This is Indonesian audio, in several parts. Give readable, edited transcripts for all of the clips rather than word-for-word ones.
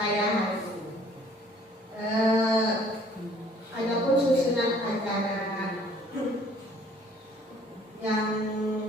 saya hari ini. Adapun susunan acara yang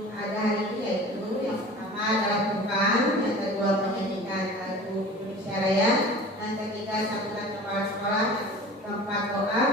ada hari ini yaitu yang pertama adalah bukaan, yang kedua menyanyikan lagu Indonesia Raya, yang ketiga sambutan kepala sekolah, yang keempat doa,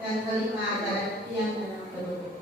dan kelima acara yang kedua.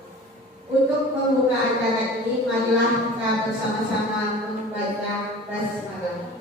Untuk membuka acara ini, marilah kita bersama-sama membaca basmalah.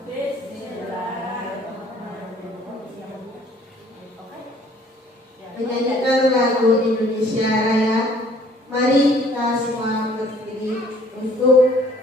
Menyanyikan lagu Indonesia Raya. Mari kita semua berdiri untuk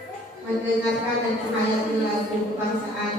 mendengarkan dan menghayati lagu kebangsaan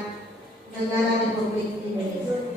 negara Republik Indonesia.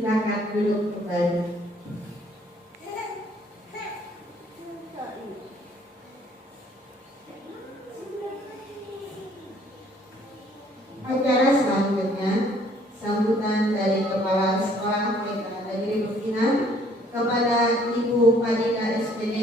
Silakan duduk kembali. Acara selanjutnya sambutan dari Kepala Sekolah TK Negeri Buktinan kepada Ibu Padina SPD.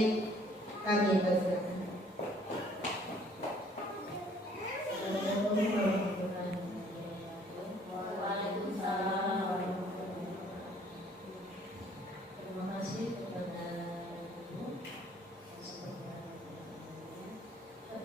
Kami persilakan.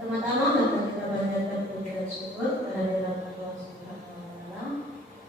Pertama-tama dapat kita panjatkan puji dan syukur kehadiran Allah Subhanahu wa Ta'ala,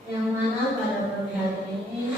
yang mana pada pagi hari ini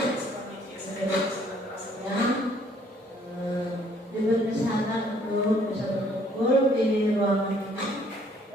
diberi kesempatan untuk bisa berkumpul di ruangan ini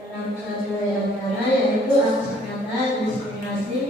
dalam satu acara, yaitu aksi nyata diskriminasi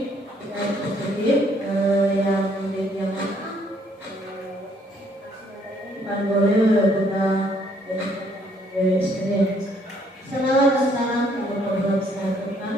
dan positif yang Pandora juga dari Salawat dan salam kepada Tuhan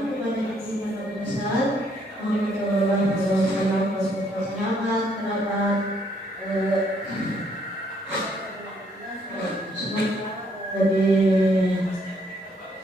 kepada pimpinan Nabi besar Muhammad Sallallahu Alaihi Wasallam, sahabat, kerabat, semua dari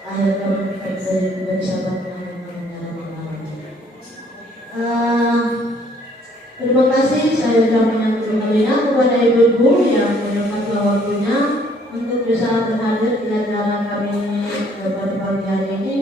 akhir tahun dari sahabat terima kasih saya ucapkan kembalinya kepada ibu-ibu yang menyempatkan waktunya untuk bisa berhadir di acara kami pada pagi hari ini,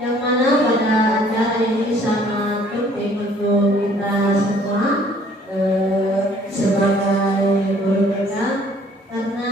yang mana pada acara ini sangat penting untuk kita semua sebagai guru kita, karena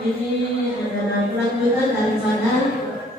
ini adalah kelanjutan daripada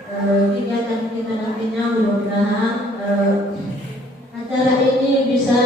kegiatan kita nantinya. Mudah-mudahan acara ini bisa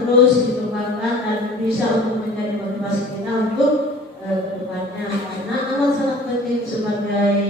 terus dikembangkan dan bisa untuk menjadi motivasi kita untuk kedepannya, karena amat sangat penting sebagai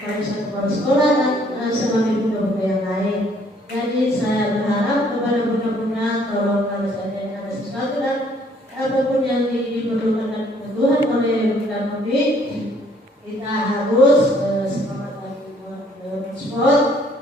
kepala sekolah dan sebagai guru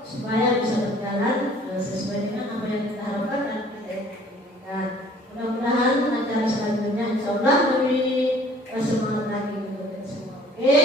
supaya bisa berjalan sesuai dengan apa yang kita harapkan dan kita inginkan. Mudah-mudahan acara selanjutnya insya Allah lebih semangat lagi untuk kita semua. Oke,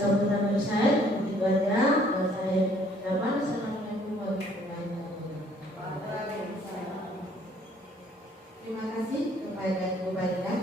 sambutan dari saya begitu aja. Saya ucapkan assalamualaikum warahmatullahi wabarakatuh. Terima kasih kepada Ibu Badira.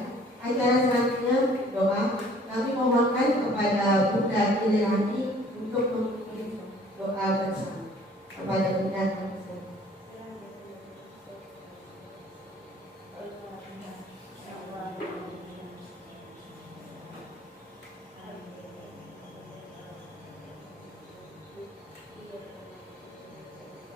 Acara selanjutnya doa. Kami mohonkan kepada Bunda Iliani untuk memimpin doa bersama kepada Bunda kami.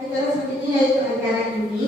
Acara selanjutnya yaitu acara ini,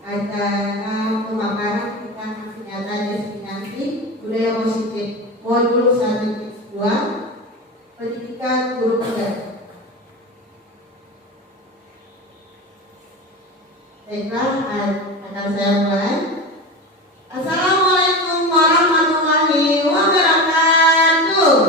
acara pemaparan tentang aksi nyata destinasi budaya positif modul 1.2 pendidikan guru penggerak. Baiklah, akan saya mulai. Assalamualaikum warahmatullahi wabarakatuh.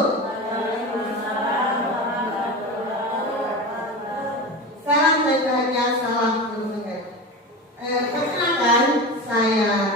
Salam bahagia, salam guru penggerak. Perkenalkan, saya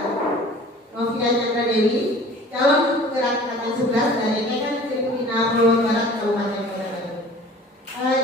Novia Chandra Dewi, calon guru penggerak angkatan 11 dari TK Negeri Bina Pulau Barat, Kabupaten Kota Bandung.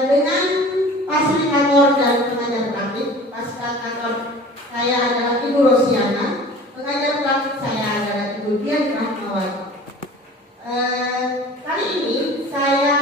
Dengan fasilitator dan pengajar praktik, fasilitator saya adalah Ibu Rosiana, pengajar praktik saya adalah Ibu Dian Rahmawati. Kali ini saya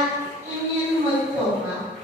ingin mencoba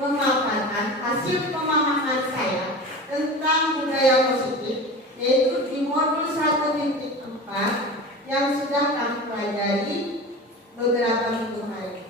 memaparkan hasil pemahaman saya tentang budaya positif, yaitu di modul 1.4 yang sudah kami pelajari beberapa minggu hari.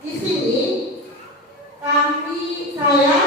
Di sini saya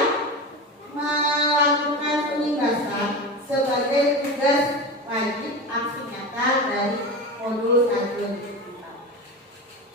melakukan penindasan sebagai tugas wajib aksi nyata dari modul 1.4.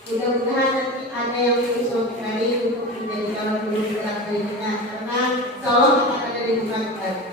Mudah-mudahan nanti ada yang berusaha sekali untuk menjadi calon guru penggerak berikutnya, karena insya Allah akan ada di bulan baru.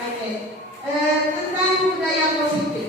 Oke, tentang budaya positif.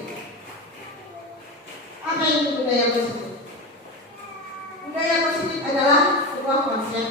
Apa itu budaya positif? Budaya positif adalah sebuah konsep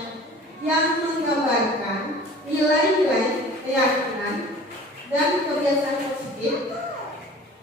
yang menggambarkan nilai-nilai keyakinan dan kebiasaan positif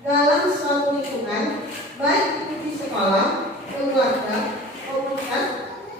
dalam suatu lingkungan, baik itu di sekolah, keluarga, komunitas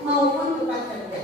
maupun tempat kerja.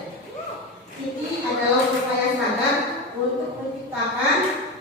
Ini adalah upaya sadar untuk menciptakan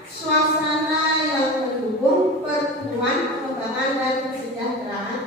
suasana yang mendukung pertumbuhan, pengembangan dan kesejahteraan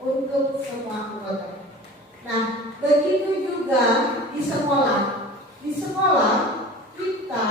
untuk semua anggota. Nah, begitu juga di sekolah. Di sekolah kita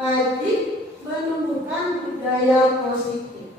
wajib menumbuhkan budaya positif.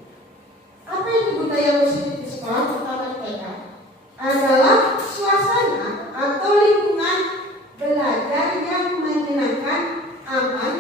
Apa itu budaya positif di sekolah, terutama di TK? Adalah suasana atau lingkungan belajar yang menyenangkan, aman,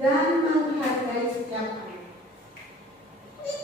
dan menghargai setiap anak.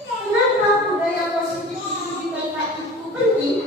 Kenapa budaya positif itu di TK itu penting?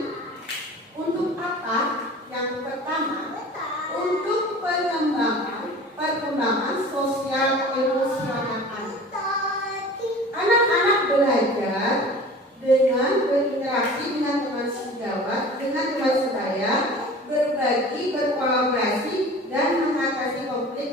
Untuk apa? Yang pertama, perkembangan sosial emosional anak. Anak-anak belajar dengan berinteraksi dengan teman sejawat, dengan teman sebaya, berbagi, berkolaborasi, dan mengatasi konflik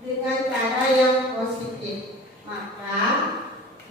dengan cara yang positif. Maka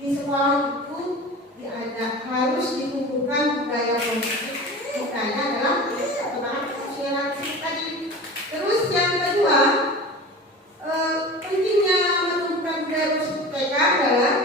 di sekolah itu harus ditumbuhkan budaya positif. Misalnya adalah perkembangan sosial tadi. Terus yang kedua, pentingnya menumbuhkan budaya positif TK adalah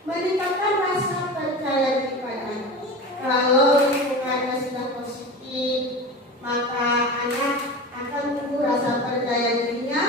meningkatkan rasa percaya diri pada anak. Kalau lingkungannya sudah positif, maka anak akan tumbuh rasa percaya dirinya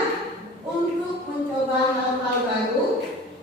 untuk mencoba hal-hal baru,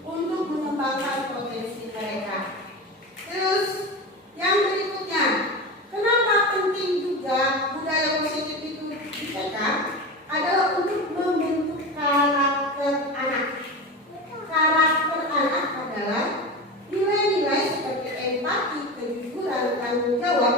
untuk mengembangkan potensi mereka. Terus yang berikutnya, kenapa penting juga budaya positif itu di TK adalah untuk membentuk karakter anak. Karakter anak adalah nilai-nilai seperti empati, kejujuran, tanggung jawab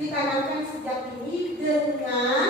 ditanamkan sejak dini dengan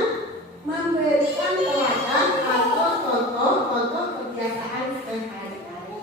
memberikan teladan atau contoh kebiasaan sehari-hari.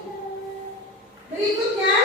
Berikutnya,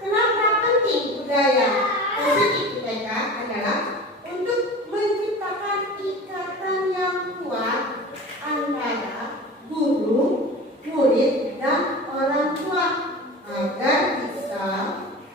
kenapa penting budaya positif di TK adalah untuk menciptakan ikatan yang kuat antara guru, murid, dan orang tua agar bisa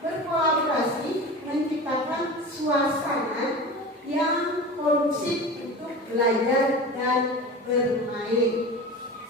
berkolaborasi menciptakan suasana yang kondusif untuk belajar dan bermain.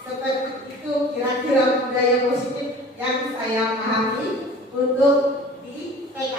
Seperti itu kira-kira budaya positif yang saya pahami untuk di TK.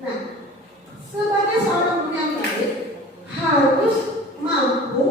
Nah, sebagai seorang guru yang baik harus mampu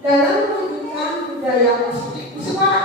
dalam mewujudkan budaya positif di sekolah.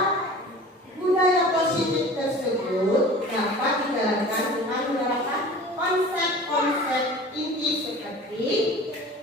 Budaya positif tersebut dapat dijalankan dengan menerapkan konsep-konsep inti seperti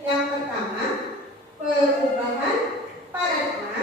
yang pertama, perubahan paradigma,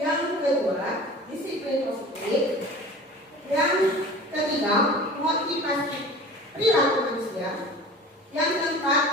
yang kedua, disiplin positif, yang ketiga, motivasi perilaku manusia, yang keempat,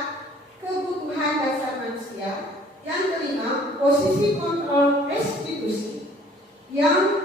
kebutuhan dasar manusia, yang kelima, posisi kontrol restitusi, yang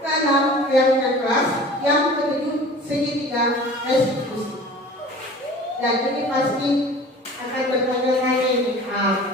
keenam, kelas, yang ketujuh, segitiga restitusi. Dan ini pasti akan bertanya-tanya ini,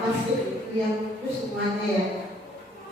pasti itu yang itu semuanya ya.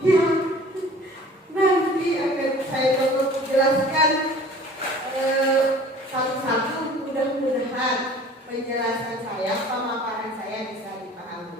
Ya, nanti akan saya coba jelaskan satu-satu, mudah-mudahan penjelasan saya, pemaparan saya bisa dipahami.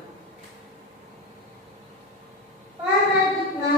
Paradigma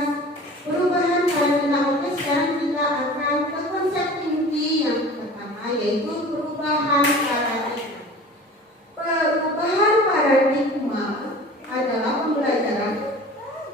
perubahan paradigma oke, sekarang kita akan ke konsep inti yang pertama, yaitu perubahan paradigma. Perubahan paradigma adalah pembelajaran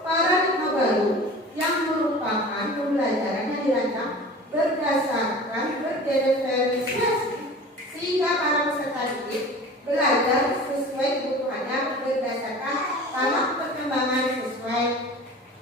paradigma baru yang merupakan pembelajaran yang dirancang berdasarkan berdiferensiasi sehingga para peserta didik belajar sesuai kebutuhannya berdasarkan tahap perkembangan sesuai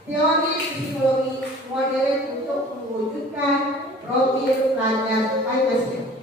teori psikologi modern untuk mewujudkan profil pelajar Pancasila.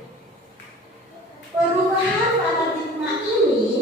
Perubahan paradigma ini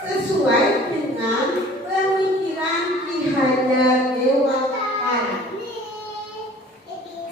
sesuai dengan pemikiran Ki Hajar Dewantara.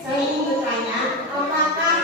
Saya ingin bertanya, apakah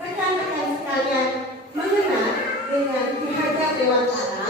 rekan-rekan sekalian mengenal dengan Ki Hajar Dewantara?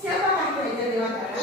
Siapakah Ki Hajar Dewantara?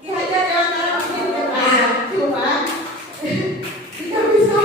Ki Hajar Dewantara mungkin kenal, cuma tidak bisa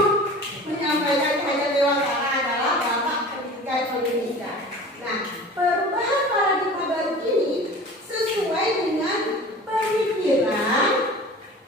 menyampaikan Ki Hajar Dewantara adalah Bapak Pendidikan Indonesia. Nah, perubahan paradigma baru ini sesuai dengan pemikiran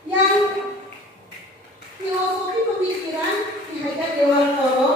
yang filosofi pemikiran Ki Hajar Dewantara,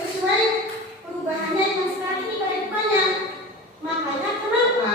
sesuai perubahannya yang sekarang ini paradigmanya. Makanya kenapa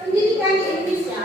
pendidikan di Indonesia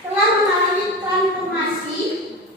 telah mengalami transformasi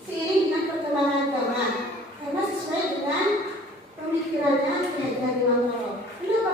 seiring dengan perkembangan zaman, karena sesuai dengan pemikirannya Ki Hajar Dewantara. Kenapa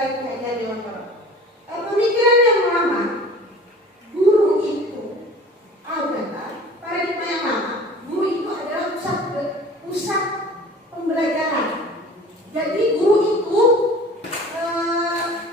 dalam Ki Hajar Dewantara. Pemikiran yang lama, guru itu adalah paradigma yang lama. Guru itu adalah pusat pembelajaran. Jadi guru itu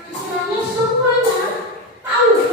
istilahnya semuanya harus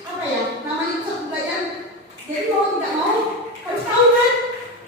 apa ya? Namanya pusat pembelajaran. Jadi mau tidak mau harus tahu kan?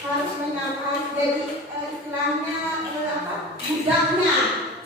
Harus menyampaikan. Jadi istilahnya budaknya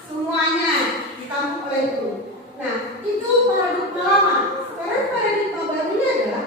semuanya ditampung oleh guru. Nah, itu paradigma lama. Sekarang paradigma barunya adalah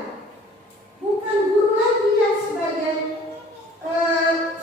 bukan guru lagi yang sebagai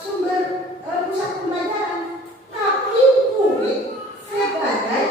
sumber pusat pembelajaran, tapi murid sebagai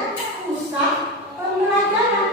pusat pembelajaran.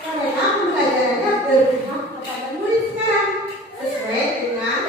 Karena pembelajarannya berpihak kepada murid sekarang sesuai dengan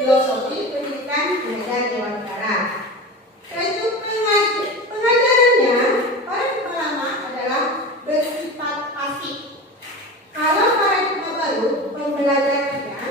filosofi pendidikan Ki Hajar Dewantara. Yaitu pengajarannya paradigma lama adalah bersifat pasif. Kalau paradigma baru pembelajarannya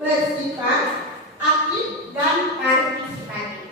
bersifat aktif dan partisipatif.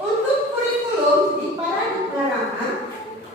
Untuk kurikulum di paradigma lama,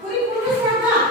kurikulum seragam,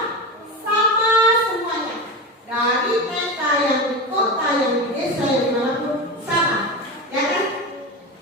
sama semuanya. Dari TK yang di kota, yang di desa, yang dimanapun sama, ya kan?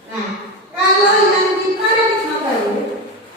Nah, kalau yang di paradigma baru,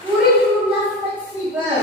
kurikulumnya fleksibel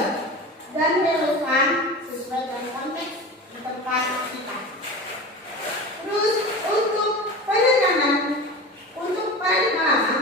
dan relevan sesuai dengan konteks di tempat kita. Terus untuk penekanan, untuk paradigma lama,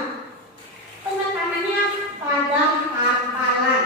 penekanannya pada hafalan.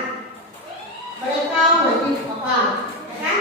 Mereka wajib hafal, ya kan?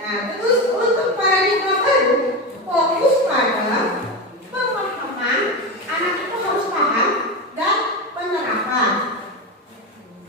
Nah, terus untuk paradigma baru, fokus pada pemahaman, anak itu harus paham dan penerapan.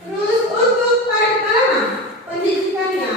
Terus untuk paradigma lama, pendidikannya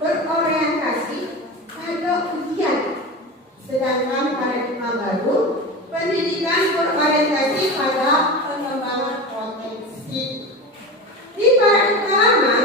berorientasi pada ujian. Sedangkan paradigma baru, pendidikan berorientasi pada pengembangan potensi. Di paradigma lama,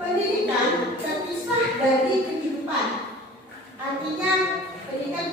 pendidikan terpisah dari kehidupan. Artinya pendidikan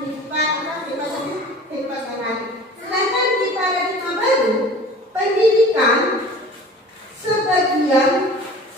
kehidupan sehari-hari. Sedangkan di paradigma baru, pendidikan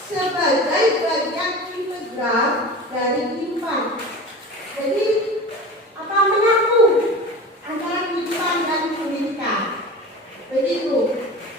sebagai bagian integral dari kehidupan. Jadi menyatu antara kehidupan dan pendidikan. Begitu.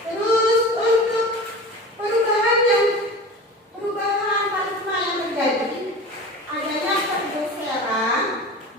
Terus untuk perubahan paradigma yang terjadi, adanya pergeseran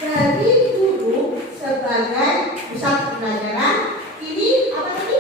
dari guru sebagai pusat pembelajaran. Ini apa tadi?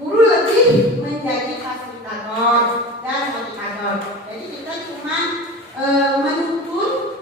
Guru lebih menjadi fasilitator dan motivator. Jadi kita cuma menuntun,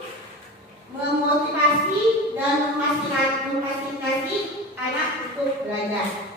memotivasi dan memfasilitasi anak untuk belajar.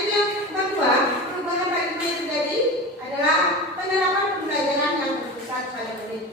Yang kedua, perubahan paradigma yang terjadi adalah penerapan pembelajaran yang berpusat pada murid.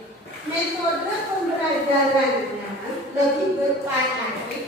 Metode pembelajarannya lebih bervariasi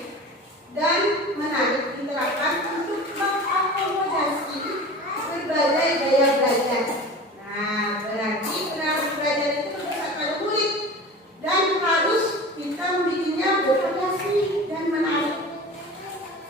dan menarik diterapkan untuk mengakomodasi berbagai gaya belajar. Nah, berarti penerapan belajar itu berpusat pada murid dan harus kita membuatnya bervariasi dan menarik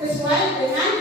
sesuai dengan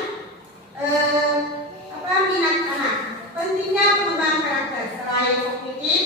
minat anak. Pentingnya pengembangan karakter selain kognitif,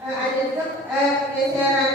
ada juga pergeseran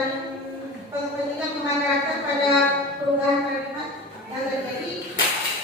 pentingnya pengembangan karakter pada perubahan paradigma yang terjadi.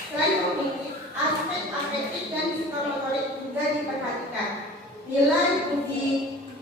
Selain kognitif, aspek afektif dan psikomotorik juga diperhatikan.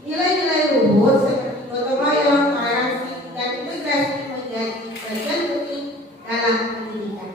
Nilai-nilai luhur seperti gotong royong, toleransi, dan integrasi menjadi bagian penting dalam pendidikan.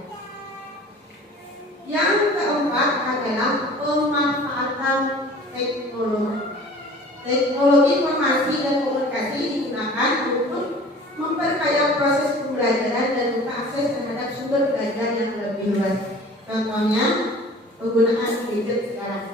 Yang keempat adalah pemanfaatan teknologi. Teknologi informasi dan komunikasi digunakan untuk memperkaya proses pembelajaran dan membuka akses terhadap sumber belajar yang lebih luas. Contohnya, penggunaan gadget sekarang.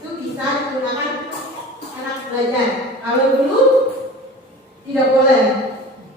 Itu bisa digunakan anak belajar. Kalau dulu tidak boleh.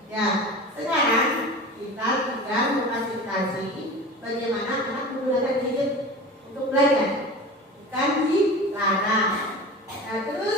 Ya, sekarang kita sedang memfasilitasi bagaimana anak menggunakan gadget untuk belajar, bukan dilarang. Nah, terus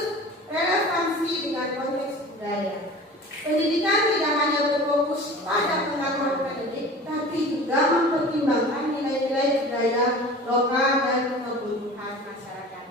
relevansi dengan konteks budaya. Pendidikan tidak hanya berfokus pada pengetahuan akademik, tapi juga mempertimbangkan nilai-nilai budaya lokal dan kebutuhan masyarakat.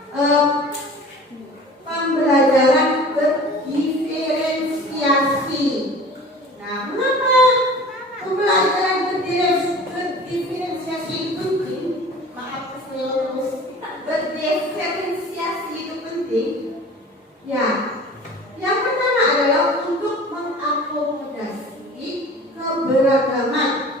keberagaman.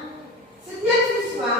Setiap siswa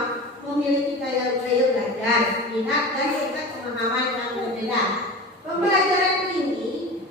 memiliki gaya belajar, minat dan tingkat pemahaman yang berbeda. Pembelajaran ini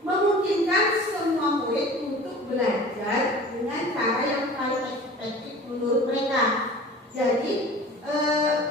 memungkinkan semua murid untuk belajar dengan cara yang paling efektif menurut mereka. Jadi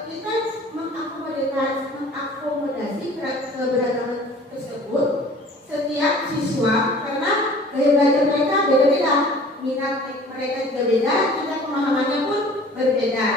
kita mengakomodasi keberagaman tersebut setiap siswa karena gaya belajar mereka beda-beda, minat mereka juga beda, tingkat pemahamannya pun berbeda.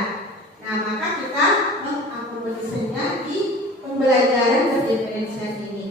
Nah, maka kita mengakomodasinya di pembelajaran berdiferensiasi ini.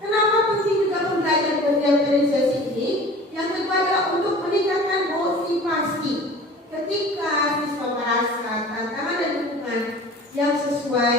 Kenapa penting juga pembelajaran berdiferensiasi ini? Yang kedua adalah untuk meningkatkan motivasi. Ketika siswa merasa tantangan dan dukungan yang sesuai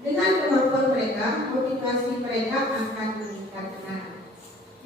dengan kemampuan mereka, motivasi mereka akan meningkat.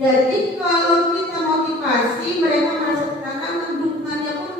Jadi kalau kita motivasi mereka merasa tantangan, dukungannya pun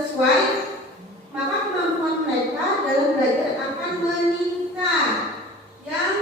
sesuai, maka kemampuan mereka dalam belajar akan meningkat. Yang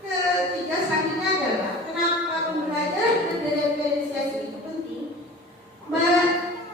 ketiga selanjutnya adalah kenapa pembelajaran berdiferensiasi itu penting,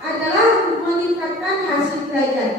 adalah meningkatkan hasil belajar.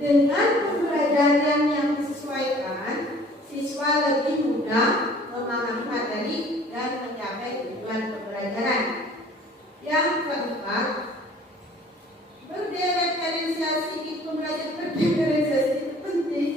Dengan pembelajaran yang disesuaikan, siswa lebih mudah memahami materi dan mencapai tujuan pembelajaran. Yang keempat, pembelajaran berdiferensiasi itu penting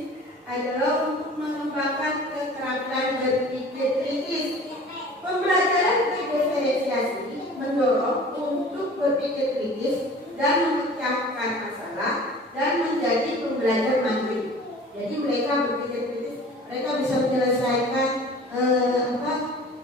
adalah untuk mengembangkan keterampilan berpikir kritis. Pembelajaran berdiferensiasi mendorong untuk berpikir kritis dan memecahkan masalah dan menjadi pembelajar mandiri. Jadi mereka berpikir kritis, mereka bisa menyelesaikan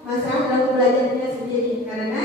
masalah dalam pembelajarannya sendiri karena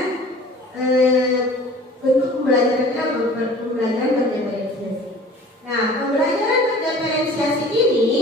bentuk pembelajarannya pembelajaran berdiferensiasi. Nah, pembelajaran berdiferensiasi ini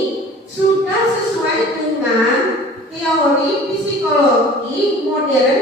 sudah sesuai dengan teori psikologi modern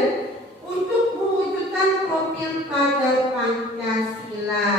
untuk mewujudkan profil pagar Pancasila.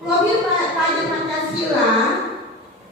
Profil pagar Pancasila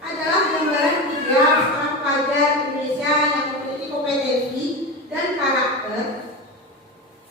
adalah gambaran ideal seorang pelajar Indonesia yang memiliki kompetensi dan karakter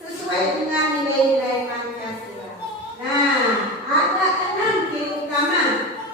sesuai dengan nilai-nilai Pancasila. Nah, ada 6 ciri utama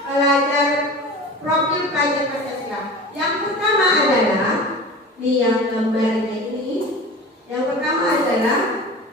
pelajar profil pelajar Pancasila. Yang pertama adalah yang gambarnya ini. Yang pertama adalah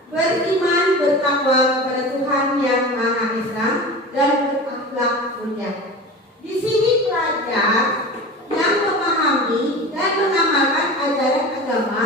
beriman, bertakwa kepada Tuhan yang Maha Esa dan berakhlak mulia. Di sini pelajar yang memahami dan mengamalkan ajaran agama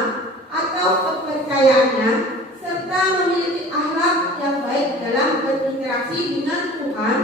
atau kepercayaannya serta memiliki akhlak yang baik dalam berinteraksi dengan Tuhan,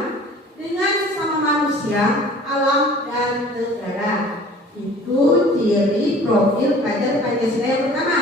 dengan sesama manusia, alam dan negara. Itu ciri profil pelajar Pancasila yang pertama.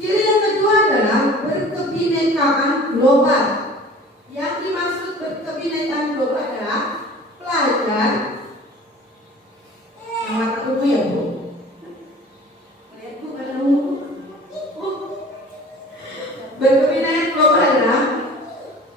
Ciri yang kedua adalah berkebinekaan global. Yang dimaksud berkebinekaan global adalah pelajar yang warna ungu ya Bu. Lihat Bu, warna ungu. Berkebinekaan global adalah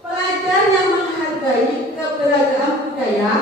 pelajar yang menghargai keberagaman budaya,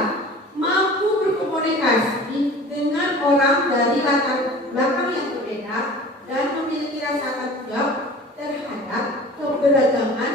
mampu berkomunikasi dengan orang dari latar belakang yang berbeda dan memiliki rasa tanggung jawab terhadap keberagaman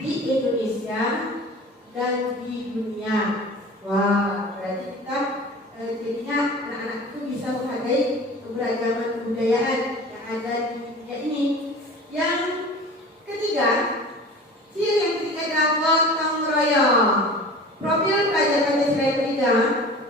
di Indonesia dan di dunia. Wah, berarti kita jadinya anak-anak itu bisa menghargai keberagaman kebudayaan yang ada di dunia ini. Yang ketiga, ciri yang ketiga adalah gotong royong. Profil pelajar Pancasila yang ketiga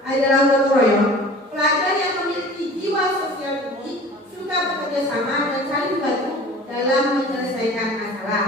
adalah gotong royong. Pelajar yang memiliki jiwa sosial tinggi, suka bekerja sama dan saling bantu dalam menyelesaikan masalah.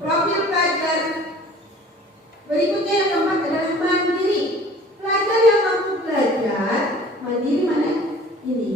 Profil pelajar berikutnya yang keempat adalah mandiri. Pelajar yang mampu belajar mandiri mana? Ini.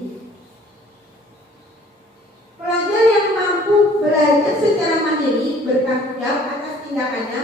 Pelajar yang mampu belajar secara mandiri, bertanggung jawab atas tindakannya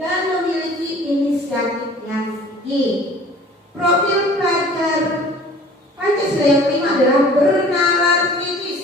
dan memiliki inisiatif yang tinggi. Profil pelajar Pancasila yang kelima adalah bernalar kritis.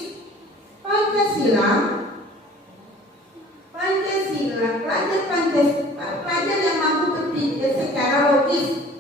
Pelajar yang mampu berpikir secara logis,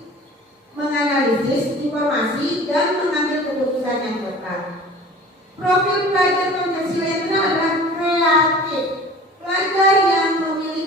menganalisis informasi dan mengambil keputusan yang tepat. Profil pelajar Pancasila yang kedua adalah kreatif. Pelajar yang memiliki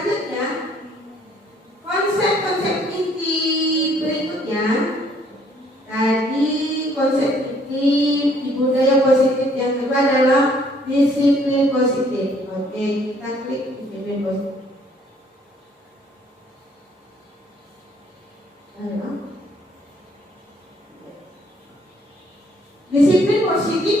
Disiplin positif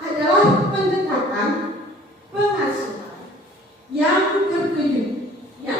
adalah pendekatan pengasuhan yang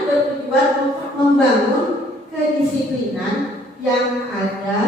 bertujuan untuk membangun kedisiplinan yang ada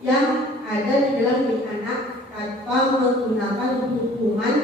di dalam diri anak tanpa menggunakan hukuman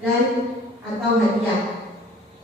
dan atau hadiah.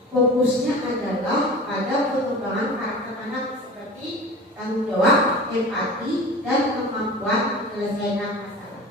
Fokusnya adalah pada pengembangan karakter anak seperti tanggung jawab, empati, dan kemampuan menyelesaikan masalah.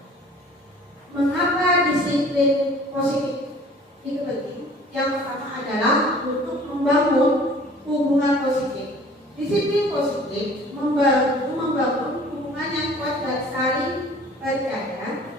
Mengapa disiplin positif itu penting? Yang pertama adalah untuk membangun hubungan positif. Disiplin positif membangun hubungan yang kuat dan saling percaya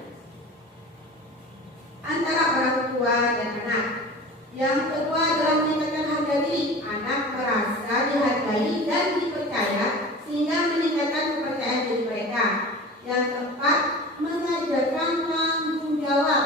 antara orang tua dan anak. Yang kedua adalah meningkatkan harga diri. Anak merasa dihargai dan dipercaya sehingga meningkatkan kepercayaan diri mereka. Yang keempat, mengajarkan tanggung jawab.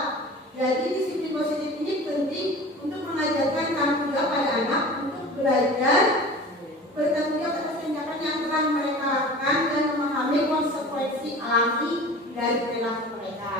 Jadi disiplin positif ini penting untuk mengajarkan tanggung jawab pada anak untuk belajar bertanggung jawab atas tindakan yang telah mereka lakukan dan memahami konsekuensi alami dari perilaku mereka.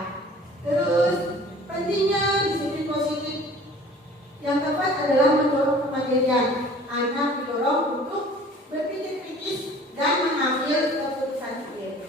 Terus pentingnya disiplin positif yang keempat adalah mendorong kemandirian. Anak didorong untuk berpikir kritis dan mengambil keputusan sendiri.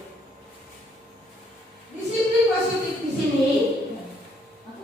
Disiplin positif di sini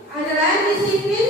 adalah disiplin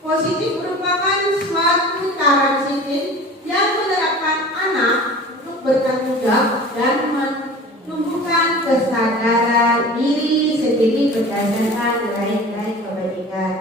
positif merupakan suatu cara disiplin yang menerapkan anak untuk bertanggung jawab dan menumbuhkan kesadaran diri sendiri berdasarkan nilai-nilai kebajikan.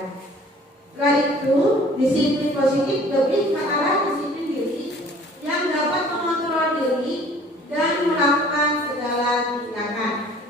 Setelah itu, disiplin positif lebih ke arah disiplin diri yang dapat mengontrol diri dan melakukan segala tindakan.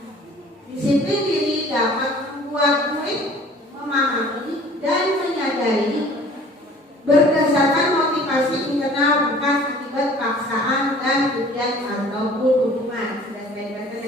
Disiplin diri dapat membuat murid memahami dan menyadari berdasarkan motivasi internal bukan akibat paksaan dan ujian ataupun hukuman. Sudah saya baca.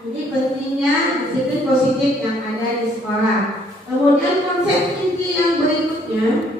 Ini pentingnya disiplin positif yang ada di sekolah. Kemudian konsep inti yang berikutnya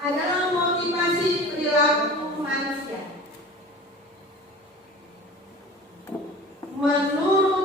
adalah motivasi perilaku manusia. Menurut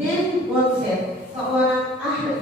Dan Bonsett, seorang ahli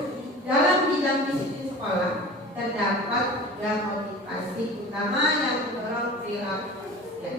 dalam bidang disiplin sekolah, terdapat 3 motivasi utama yang mendorong perilaku manusia.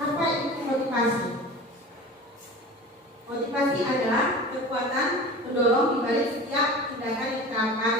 Apa itu motivasi? Motivasi adalah kekuatan pendorong di balik setiap tindakan yang dilakukan.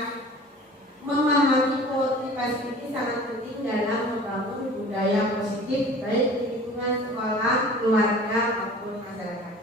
Memahami motivasi ini sangat penting dalam membangun budaya positif baik di lingkungan sekolah, keluarga maupun masyarakat.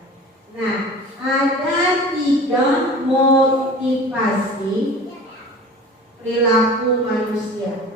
Nah, ada 3 motivasi perilaku manusia.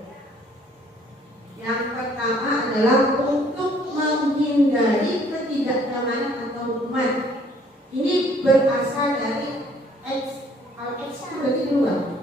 Yang pertama adalah untuk menghindari ketidaknyamanan atau hukuman. Ini berasal dari berarti 2.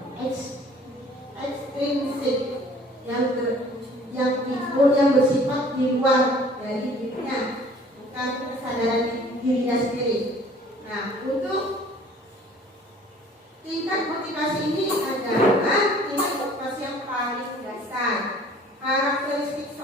Ekstrinsik yang bersifat di luar dari dirinya, bukan kesadaran dirinya sendiri. Nah, untuk tingkat motivasi ini adalah tingkat motivasi yang paling dasar. Karakteristiknya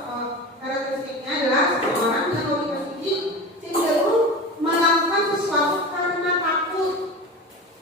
adalah seorang yang motivasi ini cenderung melakukan sesuatu karena takut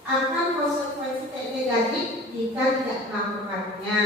akan konsekuensi negatif jika tidak melakukannya.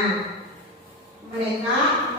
Mereka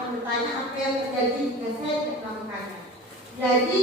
bertanya apa yang terjadi jika saya tidak melakukannya. Jadi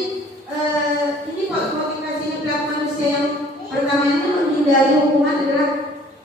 ini motivasinya perilaku manusia yang pertama ini menghindari hukuman adalah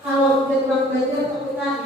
kalau dia kurang belajar takutan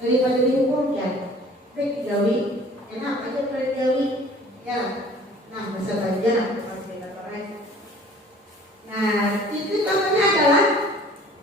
daripada dihukum ya. Baik dijauhi, enak aja kalau dijauhi, ya. Nah, bahasa Banjar harus kita korek. Nah, itu contohnya adalah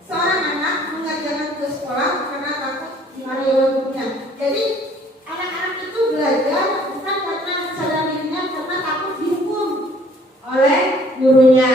seorang anak mengajarkan ke sekolah karena takut dimarahi oleh gurunya. Jadi anak-anak itu belajar bukan karena kesadaran dirinya, karena takut dihukum oleh gurunya.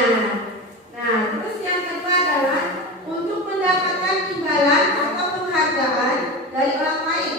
Nah, terus yang kedua adalah untuk mendapatkan imbalan atau penghargaan dari orang lain.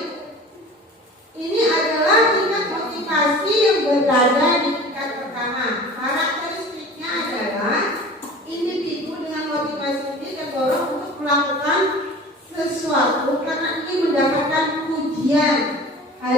Ini adalah tingkat motivasi yang berada di tingkat pertama.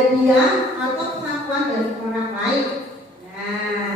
kepribadian atau kemampuan dari orang lain. Nah,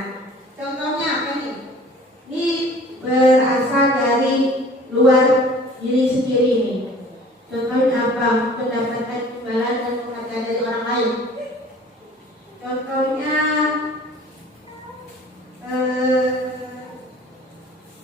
contohnya apa nih? Ini berasal dari luar diri sendiri nih. Contohnya apa? Mendapatkan imbalan dan penghargaan dari orang lain. Contohnya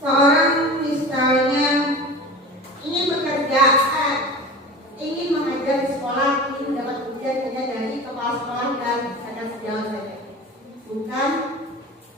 seorang misalnya ingin bekerja, ingin mengajar di sekolah, ingin mendapat ujian saja dari kepala sekolah dan sadar sejauh saja, bukan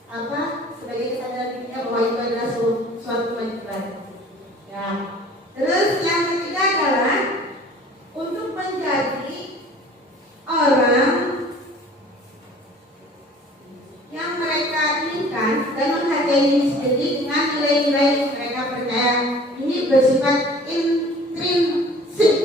apa sebagai kesadaran dirinya bahwa itu adalah suatu kewajiban. Ya. Terus yang ketiga adalah untuk menjadi orang yang mereka inginkan dan menghargai diri sendiri dengan nilai-nilai yang mereka percaya. Ini bersifat intrinsik.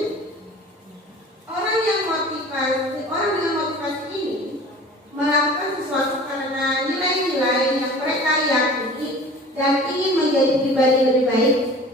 Orang yang motivasi ini melakukan sesuatu karena nilai-nilai yang mereka yakini dan ingin menjadi pribadi lebih baik.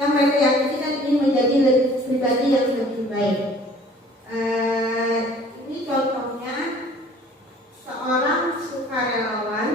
Yang mereka yakini dan ingin menjadi pribadi yang lebih baik. Ini contohnya seorang sukarelawan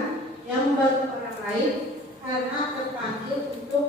yang membantu orang lain karena terpanggil untuk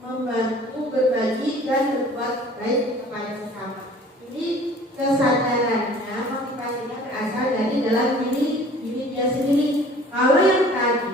membantu, berbagi dan berbuat baik kepada sesama. Jadi kesadarannya, motivasinya berasal dari dalam diri dia sendiri. Kalau yang tadi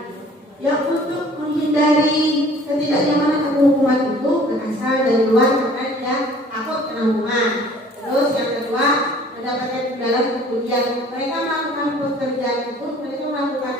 yang untuk menghindari ketidaknyamanan atau hukuman itu berasal dari luar karena dia takut kena hukuman. Terus yang kedua, mendapatkan dalam kemudian mereka melakukan pekerjaan itu, mereka melakukan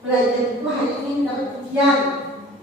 belajar itu hanya ingin dapat ujian.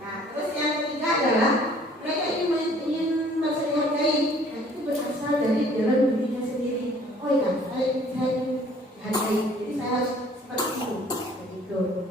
Nah, terus yang ketiga adalah mereka ingin merasa dihargai. Nah, itu berasal dari dalam dirinya sendiri. Oh ya, saya dihargai, jadi saya harus seperti itu. Begitu.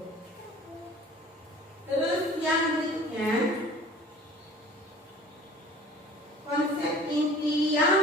Terus yang berikutnya, konsep inti yang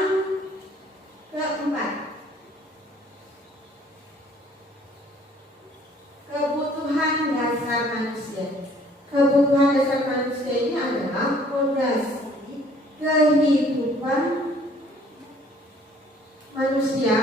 keempat, kebutuhan dasar manusia. Kebutuhan dasar manusia ini adalah fondasi kehidupan manusia,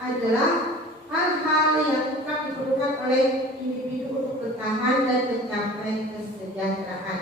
adalah hal-hal yang tetap diperlukan oleh individu untuk bertahan dan mencapai kesejahteraan.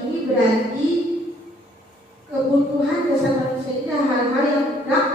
Ini berarti kebutuhan dasar manusia ini adalah hal-hal yang tetap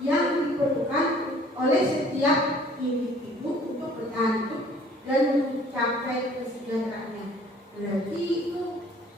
yang diperlukan oleh setiap individu untuk bertahan hidup dan mencapai kesejahteraannya. Berarti itu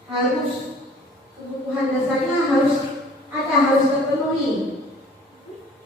harus, kebutuhan dasarnya harus ada, harus terpenuhi.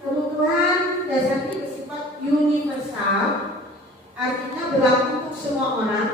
Kebutuhan dasar ini bersifat universal, artinya berlaku untuk semua orang,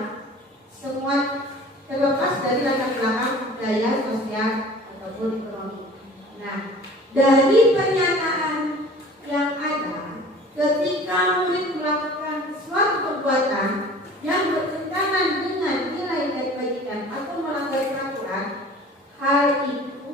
semua terlepas dari latar belakang budaya, sosial ataupun ekonomi. Nah, dari pernyataan yang ada, ketika murid melakukan suatu perbuatan yang bertentangan dengan nilai dan kebajikan atau melanggar peraturan, hal itu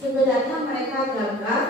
sebenarnya mereka gagal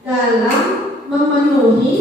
dalam memenuhi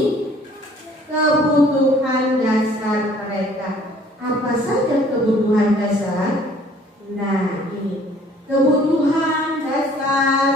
kebutuhan dasar mereka. Apa saja kebutuhan dasar? Nah, ini kebutuhan dasar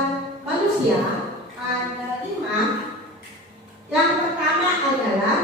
manusia ada 5. Yang pertama adalah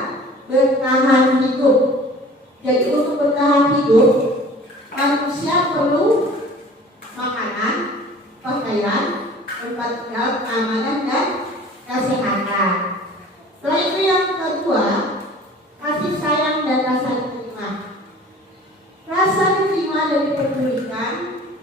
bertahan hidup. Jadi untuk bertahan hidup, manusia perlu makanan, pakaian, tempat tinggal, keamanan dan kesehatan. Setelah itu yang kedua, kasih sayang dan rasa diterima. Rasa diterima dan diperdulikan,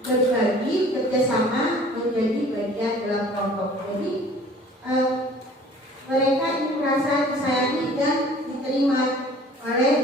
berbagi, kerjasama menjadi bagian dalam kelompok. Jadi mereka ingin merasa disayangi dan diterima oleh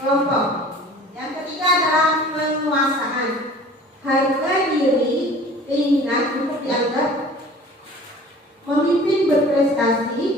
kelompok. Yang ketiga adalah penguasaan. Harga diri, keinginan untuk dianggap memimpin, berprestasi,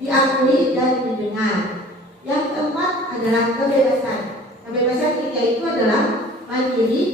diakui dan didengar. Yang keempat adalah kebebasan. Kebebasan ketiga itu adalah mandiri,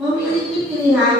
memiliki pilihan,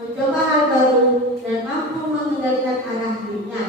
mencoba hal baru dan mampu mengendalikan arah hidupnya.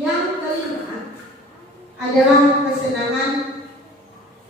Yang kelima adalah kesenangan,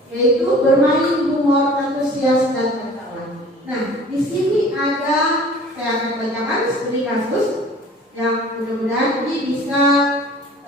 yaitu bermain, humor, antusias dan tertawa. Nah, di sini ada, saya akan bacakan studi kasus yang mudah-mudahan ini bisa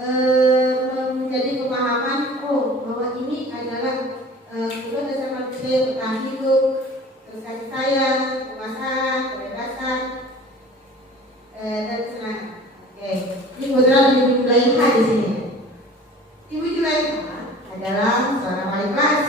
menjadi pemahaman bahwa ini adalah kebutuhan dasar manusia, bertahan hidup, terus kasih sayang, penguasaan, kebebasan, dan kesenangan. Oke, ini kebetulan Ibu Julaiha di sini. Ibu Julaiha adalah seorang wali kelas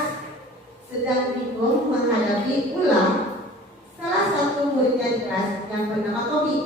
sedang bingung menghadapi ulang salah satu muridnya di kelas yang bernama Tommy.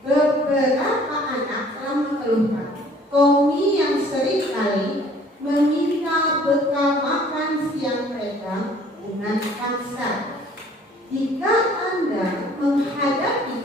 Beberapa anak telah mengeluhkan Tommy yang sering kali meminta bekal makan siang mereka dengan paksa. Jika Anda menghadapi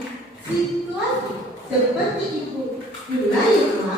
situasi seperti Ibu Julaiha,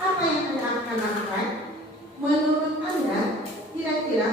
apa yang Anda akan lakukan? Menurut Anda, kira-kira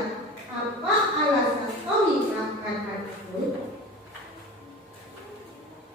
apa alasan Tommy melakukan hal itu?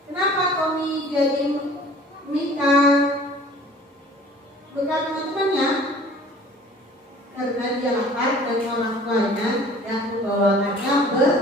Kenapa Tommy jadi minta bekal teman-temannya? Karena dia lapar dan orang tuanya yang membawakannya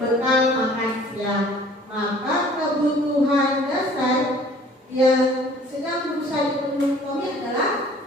bekal makan siang. Maka kebutuhan dasar yang sedang berusaha dipenuhi Tommy adalah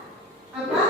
apa?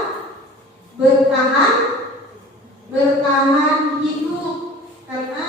Bertahan hidup. Karena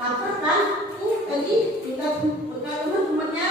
lapar kan? Tadi kita bekal teman-temannya.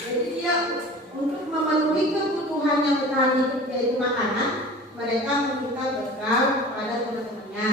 Jadi dia untuk memenuhi kebutuhan yang bertahan hidup yaitu makanan, mereka meminta bekal kepada teman-temannya.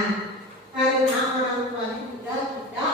Karena orang tuanya juga tidak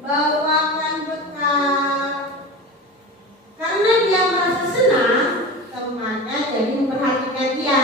membawakan bekal. Karena dia merasa senang, temannya jadi memperhatikan dia.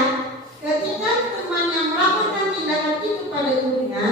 Ketika temannya melakukan tindakan itu pada gurunya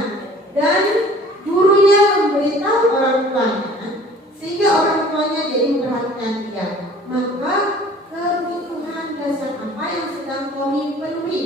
dan gurunya memberitahu orang tuanya, sehingga orang tuanya jadi memperhatikan dia, maka kebutuhan dasar apa yang sedang Tommy penuhi?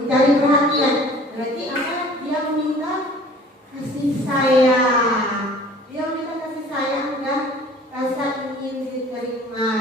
Mencari perhatian. Berarti apa? Dia meminta kasih sayang. Dia meminta kasih sayang dan rasa ingin diterima.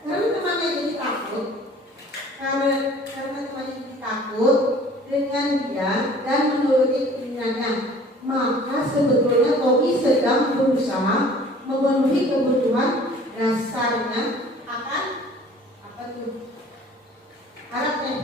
Karena temannya jadi takut. Karena temannya jadi takut dengan dia dan menuruti keinginannya, maka sebetulnya Tommy sedang berusaha memenuhi kebutuhan dasarnya akan apa tuh? Harapnya,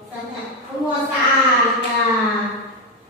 misalnya penguasaan, ya.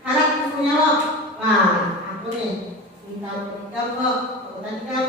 Harap punya lo, wah, aku nih minta berikam lo, aku tadi kan,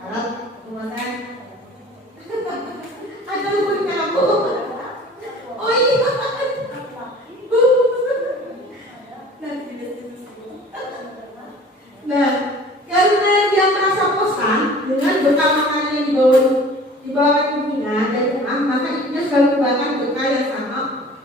harap penguasaan. Ada lu berikan aku. Oh iya. Nah, karena dia merasa bosan dengan bekal makanan yang dibawa ibunya dari rumah, maka ibunya selalu membawakan bekal yang sama.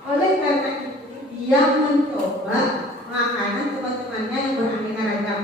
Oleh karena itu, dia mencoba makanan teman-temannya yang beraneka ragam.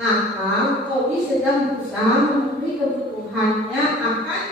Maka Tommy sedang berusaha memenuhi kebutuhannya akan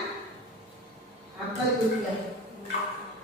apa itu dia?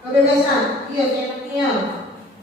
Kebebasan. Dia senangnya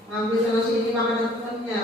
ngambil sana sini makanan temannya.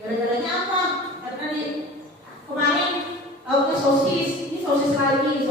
Gara-garanya apa? Karena di kemarin sosis, ini sosis lagi,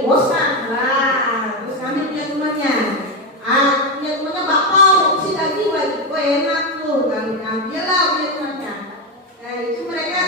bosan. Wah, terus kami punya temannya. Punya temannya bakal, si daging lagi, enak tuh, kami ambil lah punya temannya. Nah itu mereka,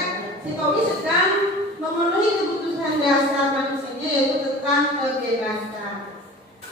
si Tommy sedang memenuhi kebutuhan dasar manusianya yaitu tentang kebebasan.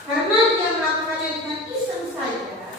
Karena dia melakukannya dengan iseng saja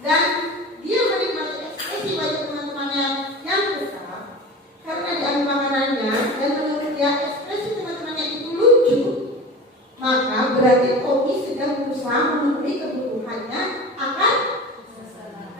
dan dia menikmati ekspresi bagi teman-temannya yang besar. Karena diambil makanannya dan menurut dia ekspresi teman-temannya itu lucu, maka berarti Tommy sedang berusaha memenuhi kebutuhannya akan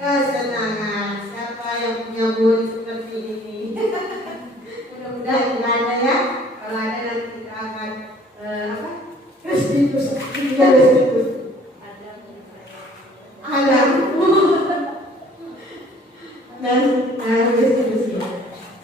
kesenangan. Siapa yang punya murid seperti ini? Mudah-mudahan tidak ada ya. Kalau ada nanti kita akan restitusi. Ada. Dan restitusi.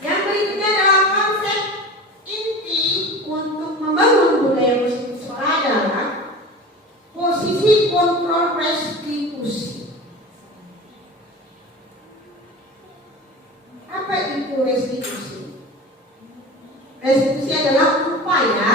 Yang berikutnya adalah konsep inti untuk membangun budaya musik sekolah adalah posisi kontrol restitusi. Apa itu restitusi? Restitusi adalah upaya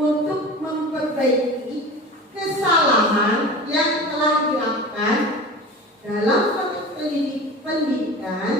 untuk memperbaiki kesalahan yang telah dilakukan dalam konteks pendidikan.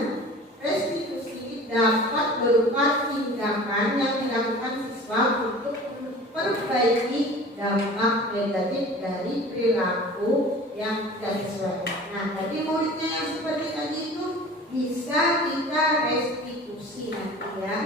Restitusi dapat berupa tindakan yang dilakukan siswa untuk memperbaiki dampak negatif dari perilaku yang tidak sesuai. Nah, tadi muridnya yang seperti tadi itu bisa kita restitusi nanti ya.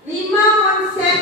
5 konsep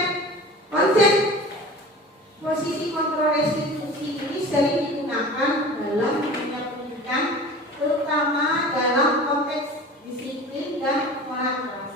posisi kontrol restitusi ini sering digunakan dalam dunia pendidikan, terutama dalam konteks disiplin dan pengolahan kelas.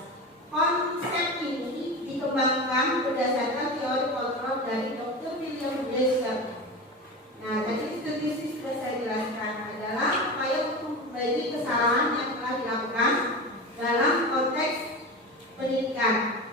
Konsep ini dikembangkan berdasarkan teori kontrol dari Dr. William Glasser. Nah, tadi studi sudah saya jelaskan adalah upaya untuk memperbaiki kesalahan yang telah dilakukan dalam konteks pendidikan.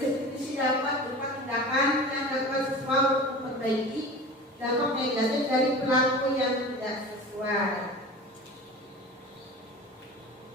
Restitusi dapat berupa tindakan yang dilakukan siswa untuk memperbaiki dampak negatif dari perilaku yang tidak sesuai.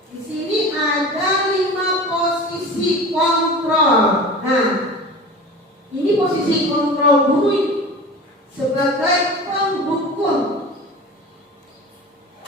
Di sini ada 5 posisi kontrol. Nah, ini posisi kontrol guru sebagai penghukum.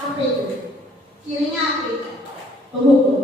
Apa itu? Cirinya apa itu? Penghukum.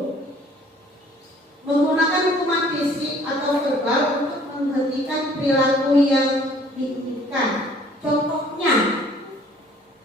Menggunakan hukuman fisik atau verbal untuk menghentikan perilaku yang diinginkan. Contohnya,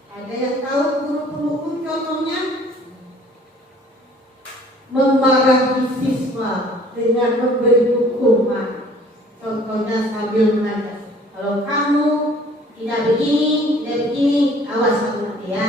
ada yang tahu guru penghukum contohnya? Memarahi siswa dengan memberi hukuman. Contohnya sambil mengatakan, kalau kamu tidak begini, awas kamu nanti ya.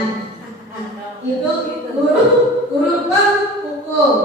Itu guru penghukum.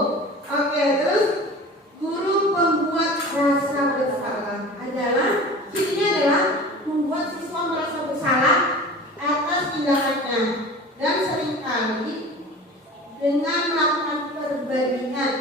Oke, terus guru pembuat rasa bersalah adalah cirinya adalah membuat siswa merasa bersalah atas tindakannya dan seringkali dengan melakukan perbandingan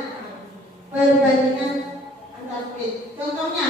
antar murid. Contohnya,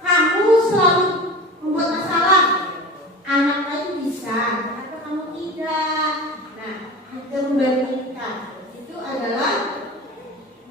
kamu selalu membuat masalah, anak lain bisa, kenapa kamu tidak? Nah, kita membandingkan. Itu adalah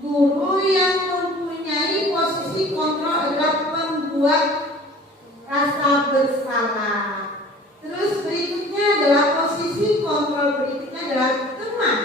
guru yang mempunyai posisi kontrol adalah pembuat rasa bersalah. Terus berikutnya adalah posisi kontrol berikutnya adalah teman.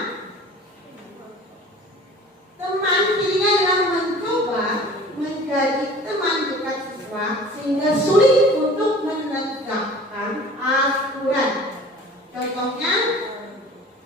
Teman cirinya adalah mencoba menjadi teman dekat siswa sehingga sulit untuk menegakkan aturan. Contohnya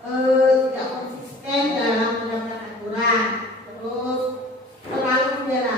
tidak konsisten dalam menegakkan aturan, terus terlalu membela.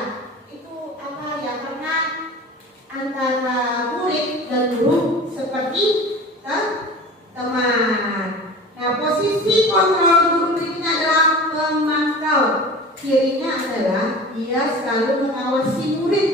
Itu apa ya? Karena antara murid dan guru seperti teman. Nah, posisi kontrol guru berikutnya adalah memantau. Cirinya adalah dia selalu mengawasi murid.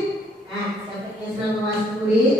Nah, seperti yang selalu mengawasi murid,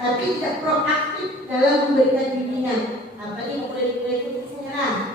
tapi tidak proaktif dalam memberikan bimbingan. Apa ini boleh diikuti secara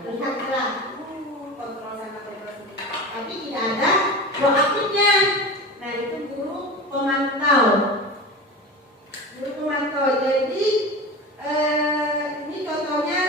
lihatlah kontrol sana kontrol sini. Tapi tidak ada proaktifnya. Nah, itu guru pemantau. Guru pemantau. Jadi ini contohnya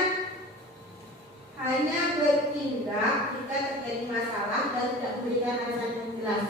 hanya bertindak jika terjadi masalah dan tidak memberikan alasan yang jelas.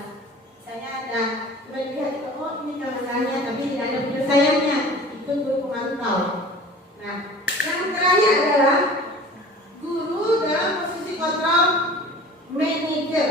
Misalnya ada melihat oh ini masalahnya tapi tidak ada penyelesaiannya, itu guru pemantau. Nah, yang terakhir adalah guru dalam posisi kontrol manajer.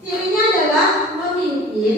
Cirinya adalah memimpin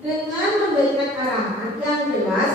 dengan memberikan arahan yang jelas,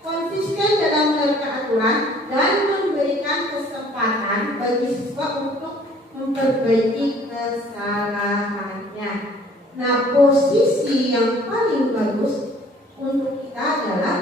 konsisten dalam menerapkan aturan dan memberikan kesempatan bagi siswa untuk memperbaiki kesalahannya. Nah, posisi yang paling bagus untuk kita adalah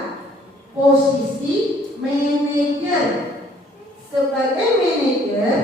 posisi manajer. Sebagai manajer,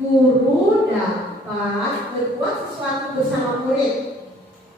guru dapat berbuat sesuatu bersama murid,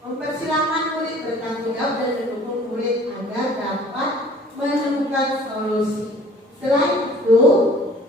mempersilahkan murid bertanggung jawab dan mendukung murid agar dapat menemukan solusi. Selain itu,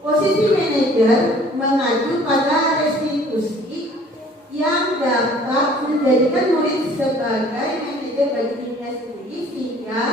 posisi manajer mengacu pada restitusi yang dapat menjadikan murid sebagai manajer bagi dirinya sendiri sehingga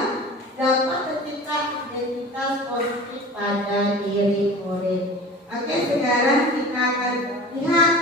dapat tercipta identitas positif pada diri murid. Oke, sekarang kita akan lihat.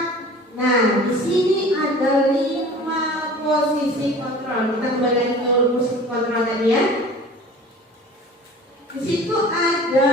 Nah, di sini ada 5 posisi kontrol. Kita kembali lagi ke posisi kontrol tadi ya. Di situ ada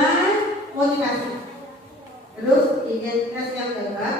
motivasi, terus identitas yang gagal,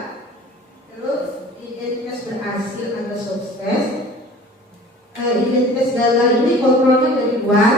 Terus identitas berhasil atau sukses. Identitas gagal ini kontrolnya dari luar.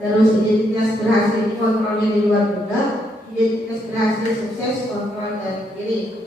Terus identitas berhasil ini kontrolnya dari luar juga. Identitas berhasil sukses kontrol dari diri.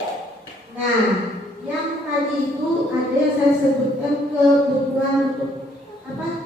Nah, yang tadi itu ada yang saya sebutkan kebutuhan untuk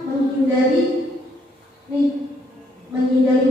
menghindari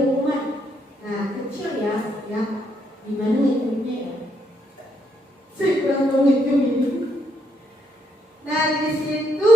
hukuman. Nah, kecil ya, gimana ngitungnya ya? Saya kurang tahu ngitung ini. Nah, di situ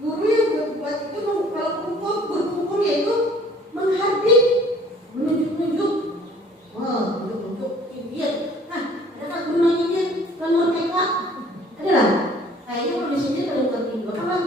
guru yang berbuat itu kalau hukumnya itu menghardik, menunjuk-nunjuk, menunjuk Indian. Nah, ada tak guru Indian kalau mereka ada lah. Kayaknya kalau di sini kalau tertidur, kalau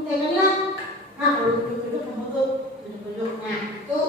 TK lah, kalau tunjuk-tunjuk kamu tuh tunjuk-tunjuk. Nah, itu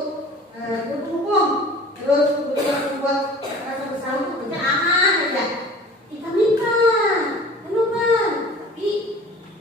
hukum. Terus guru yang membuat rasa bersalah itu baca aman aja. Tapi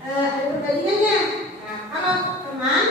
ada perbandingannya. Nah, kalau teman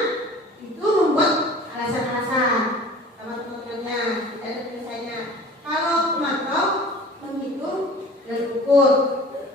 itu membuat alasan-alasan sama teman-temannya, tidak ada penyelesaiannya. Kalau pemantau menghitung dan ukur.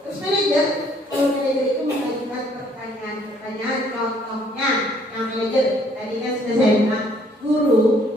Terus manajer, kalau manajer itu mengajukan pertanyaan contohnya. Yang manajer tadi kan sudah saya bilang,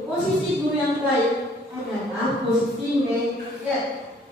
posisi guru yang baik adalah posisi manajer.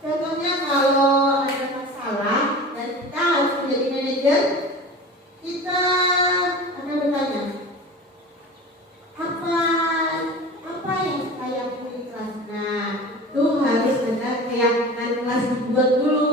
Contohnya kalau ada masalah dan kita harus menjadi manajer, kita akan bertanya, apa yang saya punya kelas? Nah, itu harus ada keyakinan kelas dibuat dulu.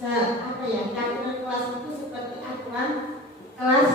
Keyakinan kelas itu seperti aturan kelas,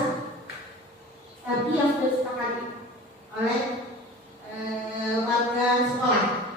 tapi yang sudah disepakati oleh warga sekolah.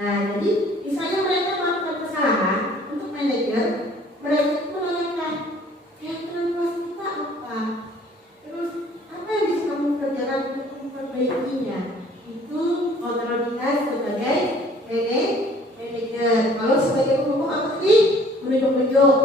Nah, jadi misalnya mereka melakukan kesalahan, untuk manajer mereka itu menanyakan keyakinan kelas kita apa, terus apa yang bisa kamu kerjakan untuk memperbaikinya. Itu kontrol kita sebagai manajer. Kalau sebagai penghukum apa sih? Menunjuk-nunjuk.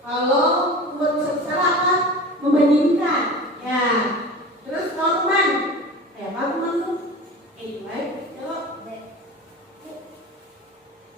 Kalau buat salah apa? Membandingkan. Ya. Terus teman, apa teman tuh?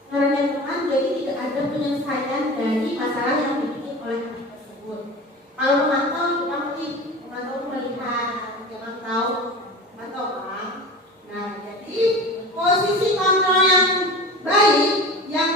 Karena teman, jadi tidak ada penyelesaian dari masalah yang dibikin oleh anak tersebut. Kalau memantau, memantau melihat, jangan tahu memantau orang. Nah, jadi posisi kontrol yang baik yang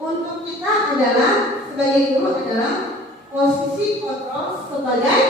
untuk kita adalah sebagai guru adalah posisi kontrol sebagai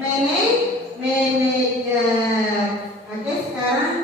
manajer. Oke, sekarang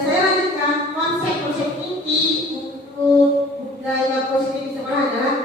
saya lanjutkan konsep inti untuk budaya positif di sekolah adalah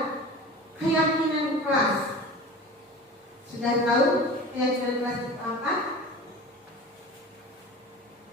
keyakinan kelas. Sudah tahu keyakinan kelas itu apa?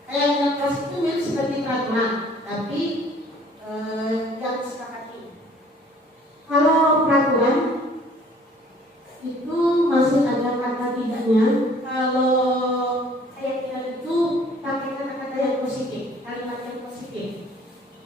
Keyakinan kelas itu mirip seperti peraturan, tapi yang disepakati. Kalau peraturan itu masih ada kata tidaknya. Kalau keyakinan itu pakai kata-kata yang positif, kalimat yang positif.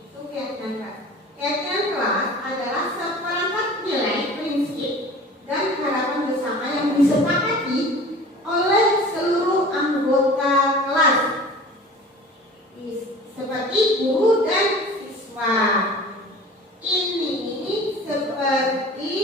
Itu keyakinan kelas. Keyakinan kelas adalah seperangkat nilai, prinsip, dan harapan bersama yang disepakati oleh seluruh anggota kelas, seperti guru dan siswa. Ini seperti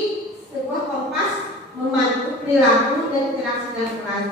sebuah kompas memandu perilaku dan interaksi dalam kelas.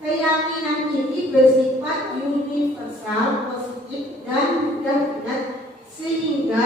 Keyakinan ini bersifat universal, positif, dan mudah diingat sehingga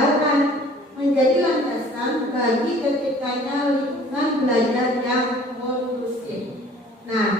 menjadi landasan bagi terciptanya lingkungan belajar yang kondusif. Nah,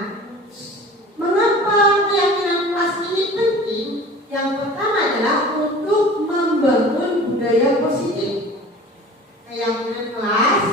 mengapa keyakinan kelas ini penting? Yang pertama adalah untuk membangun budaya positif. Keyakinan kelas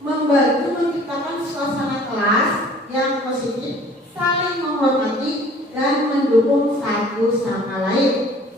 membantu menciptakan suasana kelas yang positif, saling menghormati dan mendukung satu sama lain.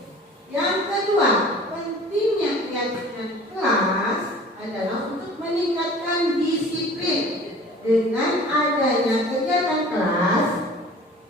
Yang kedua, pentingnya keyakinan kelas adalah untuk meningkatkan disiplin. Dengan adanya kegiatan kelas,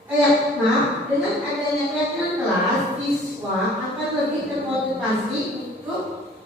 dengan adanya kegiatan kelas, siswa akan lebih termotivasi untuk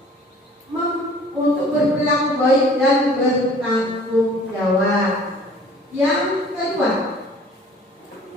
berperilaku baik dan bertanggung jawab. Yang kedua,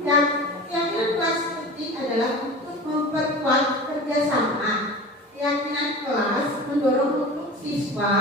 keyakinan kelas penting adalah untuk memperkuat kerjasama. Keyakinan kelas mendorong untuk siswa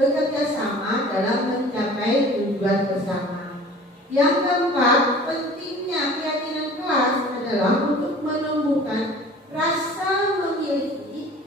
bekerja sama dalam mencapai tujuan bersama. Yang keempat, pentingnya keyakinan kelas adalah untuk menumbuhkan rasa memiliki.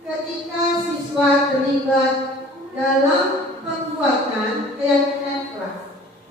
Ketika siswa terlibat dalam pembuatan keyakinan kelas,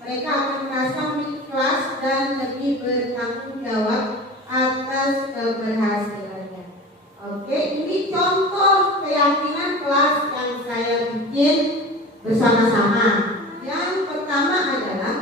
mereka akan merasa memiliki kelas dan lebih bertanggung jawab atas keberhasilannya. Oke, ini contoh keyakinan kelas yang saya bikin bersama-sama. Yang pertama adalah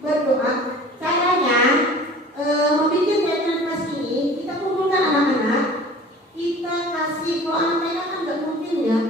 berdoa. Caranya membuat keyakinan kelas ini, kita kumpulkan anak-anak, kita kasih, kalau anak mereka kan nggak mungkin ya,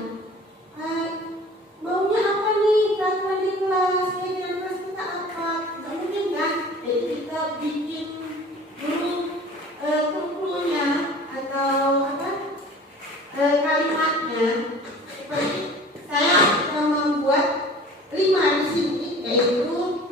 maunya apa nih peraturan di kelas, keyakinan kelas kita apa, nggak mungkin kan? Jadi kita bikin grup kumpulannya atau apa kalimatnya. Seperti saya membuat 5 di sini, yaitu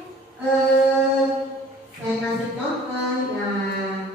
saya kasih contoh yang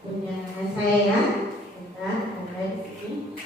punya saya ya. Bentar, ada di sini.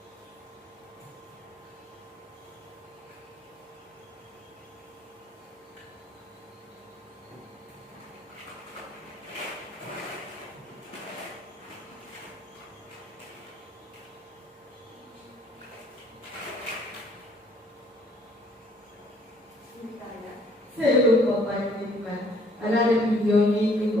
Saya lupa bapaknya di mana. Ada videonya itu.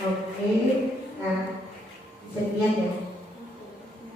Oke, nah sekian ya.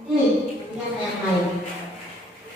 Ini yang saya main.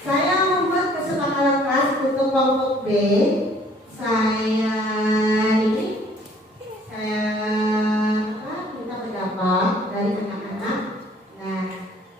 Saya membuat kesepakatan kelas untuk kelompok B. Saya minta pendapat dari anak-anak. Nah,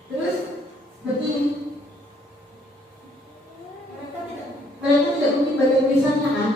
terus begini, mereka tidak mungkin baca tulisannya kan,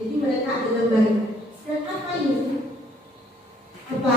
jadi mereka ada gambar. Dan apa ini? Apa?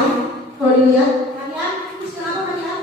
Kalau dilihat, kalian itu siapa kalian?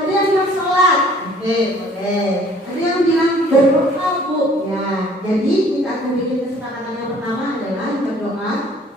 Ada yang bilang sholat, oke, boleh. Ada yang bilang berdoa, Bu. Ya, jadi kita akan bikin kesepakatan yang pertama adalah berdoa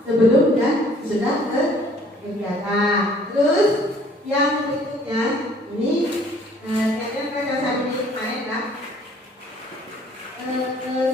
sebelum dan sudah ke kegiatan. Terus yang berikutnya ini kayaknya saya ini kemarin lah.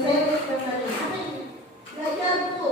Saya berkata apa ini? Belajar, Bu.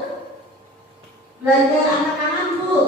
Belajar anak-anak, Bu.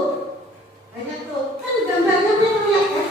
Banyak tuh. Kan gambarnya mereka lihat ya.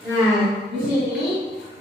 Nah, di sini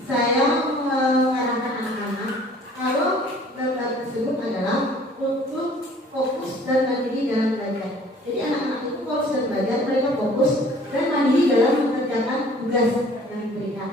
saya mengarahkan anak-anak kalau gambar tersebut adalah untuk fokus dan mandiri dalam belajar. Jadi anak-anak itu kalau sedang belajar mereka fokus dan mandiri dalam mengerjakan tugas yang diberikan.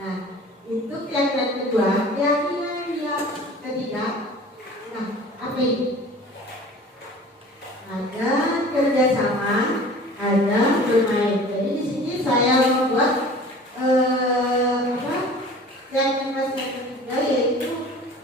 Nah, itu keyakinan kedua. Keyakinan yang ketiga, nah apa ini? Ada kerjasama, ada bermain. Jadi di sini saya membuat keyakinan yang ketiga yaitu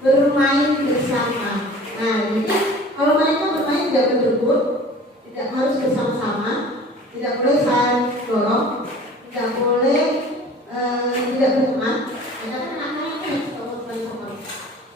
bermain bersama. Nah, jadi kalau mereka bermain tidak berebut, tidak harus bersama-sama, tidak boleh saling dorong, tidak boleh tidak berteman. Karena kan anak-anak yang suka sama.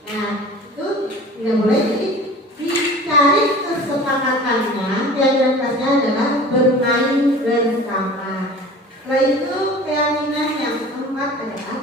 Nah, itu tidak boleh. Jadi dicari kesepakatannya. Keyakinan kelasnya adalah bermain bersama. Setelah itu keyakinan yang keempat adalah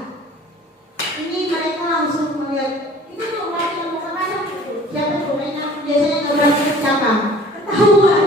ini mereka langsung melihat itu tuh orang yang macam-macam siapa pemainnya biasanya nggak siapa ketahuan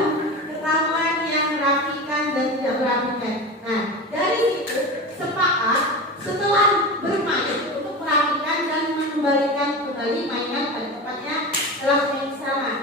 yang merapikan dan tidak merapikan. Nah, dari situ sepakat setelah bermain untuk merapikan dan mengembalikan kembali mainan pada tempatnya setelah main sama.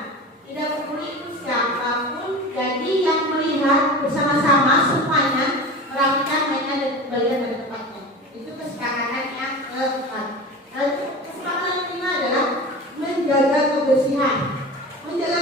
Tidak peduli itu siapapun, jadi yang melihat bersama-sama semuanya merapikan mainan dan kembalikan pada tempatnya. Itu kesepakatan yang keempat. Lalu kesepakatan yang kelima adalah menjaga kebersihan. Menjaga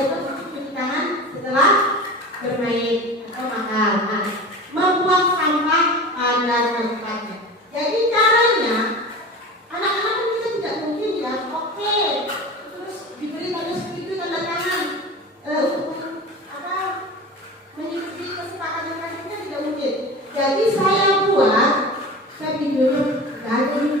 Jadi saya buat, saya pinjam dari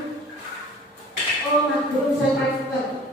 belum saya transfer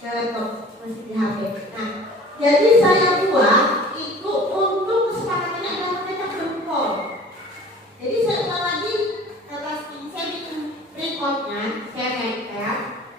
ke laptop masih di HP. Nah, jadi saya buat itu untuk kesepakatannya adalah mereka berkumpul. Jadi saya ulang lagi atas ini saya bikin reportnya, saya nempel.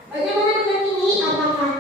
Bagaimana dengan ini? Apakah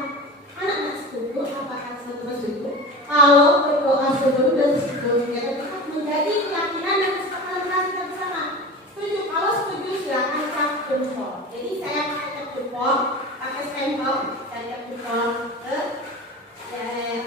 anak setuju? Apakah setuju setuju? Kalau berdoa setuju dan setuju, ya tetap menjadi keyakinan dan kesepakatan kita bersama. Setuju? Kalau setuju silakan cap jempol. Jadi saya pakai cap jempol, pakai stempel dan cap jempol ke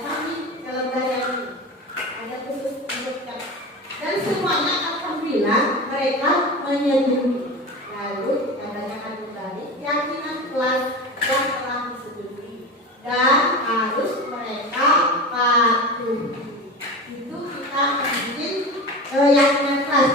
kami ke lembar yang ada khusus untuk cap. Dan semuanya alhamdulillah mereka menyetujui. Lalu kita bacakan kembali keyakinan kelas yang telah disetujui dan harus mereka patuhi. Itu kita bikin keyakinan kelas.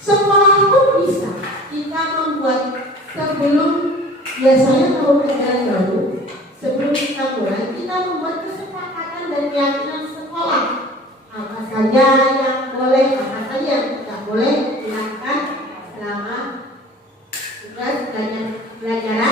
Sekolah pun bisa kita membuat sebelum biasanya kalau pelajaran baru sebelum kita mulai kita membuat kesepakatan dan keyakinan sekolah. Apa saja yang boleh, apa saja yang tidak boleh dilakukan selama tugas belajar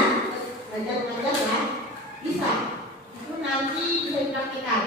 mengajar ya, bisa. Itu nanti bisa dipraktikkan.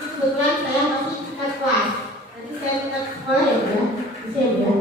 Ini kebetulan saya masih tingkat kelas. Nanti saya tingkat sekolah ya, bisa ya.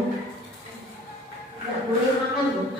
Tidak boleh makan loh.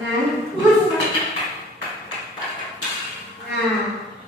Nah,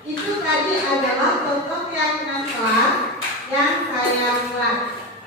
itu tadi adalah contoh keyakinan kelas yang saya buat.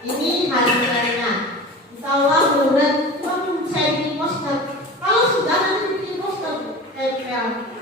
Ini hasilnya. Insya Allah mudah saya bikin poster. Kalau sudah nanti bikin poster, tempel.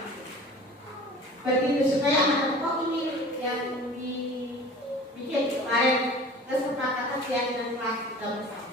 Begitu supaya anak-anak ini yang dibikin kemarin kesepakatan keyakinan kelas kita bersama.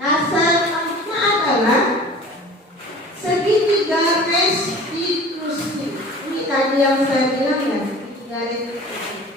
Nah, selanjutnya adalah segitiga restitusi. Ini tadi yang saya bilang ya, segitiga restitusi.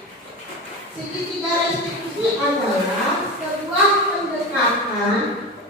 Segitiga restitusi adalah sebuah pendekatan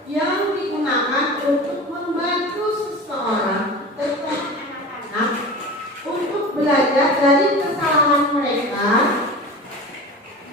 yang digunakan untuk membantu seseorang, terutama anak-anak, untuk belajar dari kesalahan mereka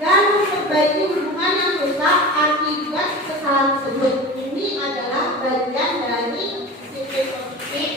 dan memperbaiki hubungan yang rusak akibat kesalahan tersebut. Ini adalah bagian dari disiplin positif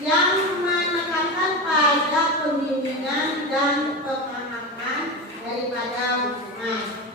yang menekankan pada pembimbingan dan pemahaman daripada hubungan.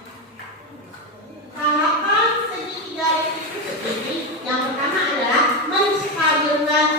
Tahapan segitiga restitusi ini yang pertama adalah menstabilkan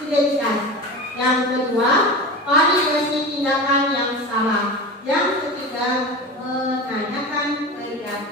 identitas. Yang kedua, validasi tindakan yang salah. Yang ketiga, menanyakan keyakinan.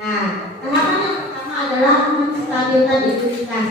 Nah, tahapan yang pertama adalah menstabilkan identitas.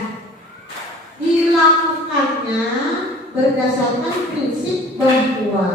Dilakukannya berdasarkan prinsip bahwa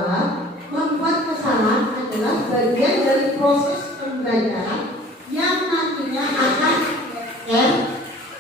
membuat kesalahan adalah bagian dari proses pembelajaran yang nantinya akan menghasilkan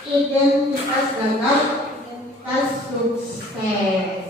identitas gagal, identitas sukses.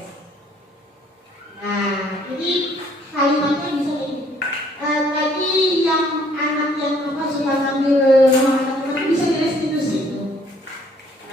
Nah, ini kalimatnya bisa ini. Tadi yang anak yang suka ngambil teman-teman bisa direstitusi itu.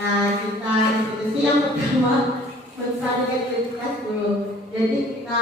Nah, kita restitusi yang pertama menstabilkan identitas dulu. Jadi kita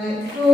itu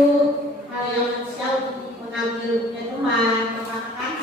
hal yang manusia untuk mengambil punya teman, kan?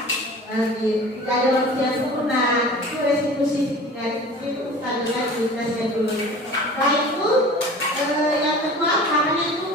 Tidak ada manusia sempurna. Itu restitusi itu stabilkan identitasnya dulu. Setelah itu yang kedua caranya itu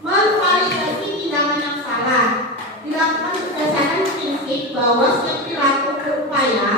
memvalidasi tindakan yang salah. Dilakukan berdasarkan prinsip bahwa setiap perilaku berupaya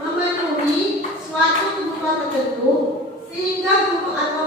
memenuhi suatu kebutuhan tertentu sehingga guru atau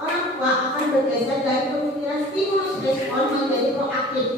orang tua akan bergeser dari pemikiran stimulus respon menjadi proaktif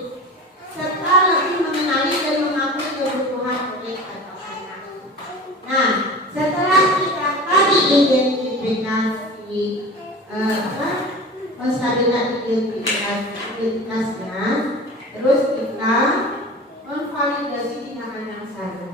serta lebih mengenali dan mengakui kebutuhan murid atau anak. Nah, setelah kita tadi identifikasi menstabilkan identitasnya, terus kita memvalidasi tindakan yang salah.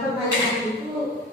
Pertanyaan itu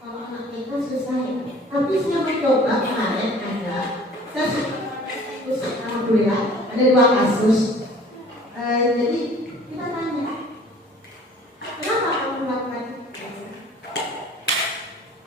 kalau anak kita susah ya, tapi saya mencoba kemarin saya alhamdulillah ada 2 kasus. Jadi kita tanya, kenapa kamu melakukan itu?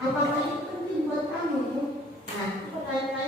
Apakah itu penting buat kamu? Nah, pertanyaan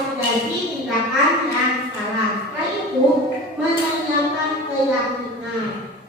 memvalidasi tindakan yang salah. Setelah itu menanyakan keyakinan.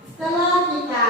Setelah kita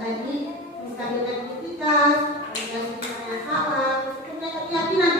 tadi menstabilkan identitas, validasi yang salah, keyakinan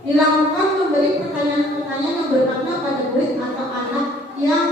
dilakukan memberi pertanyaan-pertanyaan yang bermakna pada murid atau anak yang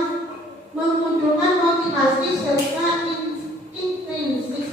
memunculkan motivasi serta intrinsik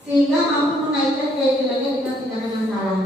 sehingga mampu mengaitkan keyakinannya dengan tindakan yang salah.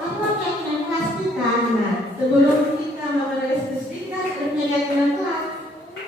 Apa keyakinan kelas kita? Nah, sebelum kita menganalisis kita punya keyakinan kelas,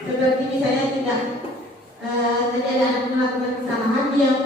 seperti misalnya tidak tadi ada anak melakukan kesalahan yang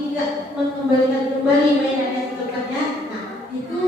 tidak mengembalikan kembali mainannya ke tempatnya. Nah, itu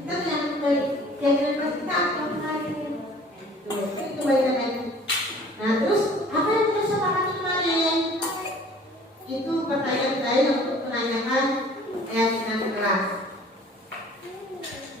kita yang kembali keyakinan kelas kita akan mengalir. Itu kembalikan lagi. Nah, terus apa yang kita sepakati kemarin? Itu pertanyaan saya untuk menanyakan keyakinan kelas.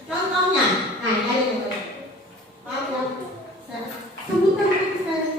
Contohnya, nah ini ada contohnya. Sebutkan saya.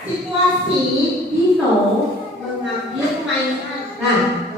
Situasi Dino mengambil mainan. Nah,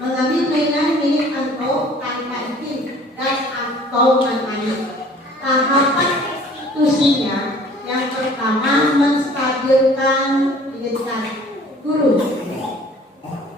mengambil mainan milik Anto tanpa izin dan Anto bermain. Tahapan institusinya yang pertama menstabilkan identitas guru.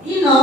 Dino,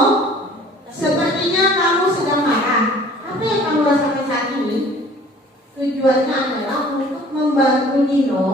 sepertinya kamu sedang marah. Apa yang kamu rasakan saat ini? Tujuannya adalah untuk membantu Dino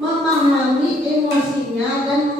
memahami emosinya dan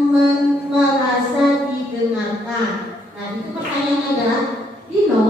merasa didengarkan. Nah, itu pertanyaannya adalah, Dino,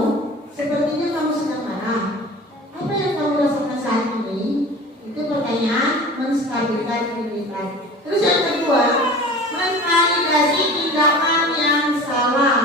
sepertinya kamu sedang marah. Apa yang kamu rasakan saat ini? Itu pertanyaan menstabilkan identitas. Terus yang kedua, memvalidasi tindakan yang salah.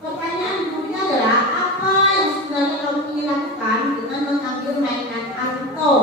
Pertanyaan berikutnya adalah, apa yang sebenarnya kamu ingin lakukan dengan mengambil mainan Anto?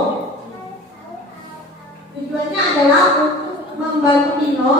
Tujuannya adalah untuk membantu Dino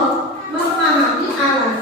memahami alasan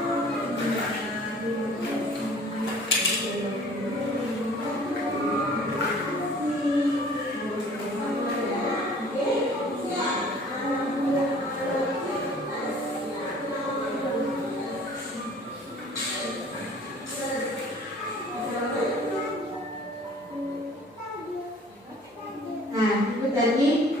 Nah, itu tadi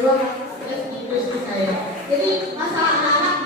dua kasus diskusi saya. Jadi masalah anak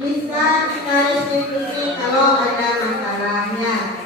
bisa kita restitusi kalau ada masalahnya.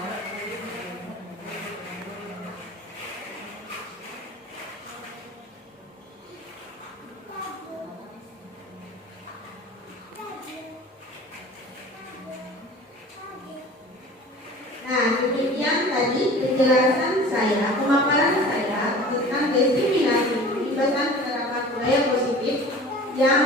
Nah, demikian tadi penjelasan saya, pemaparan saya tentang diskriminasi kebebasan penerapan budaya positif yang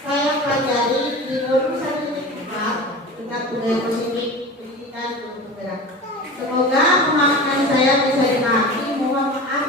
saya pelajari di modul 1.4 tentang budaya positif pendidikan untuk bergerak. Semoga pemaparan saya bisa dipahami. Mohon maaf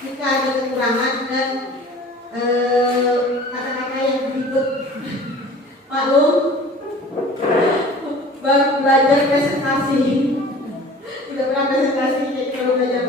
jika ada kekurangan dan kata-kata yang berikut. Maklum, baru belajar presentasi, tidak pernah presentasi, jadi baru belajar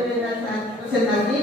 presentasi.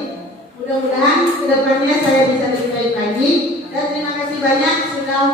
Mudah-mudahan kedepannya saya bisa lebih baik lagi. Dan terima kasih banyak sudah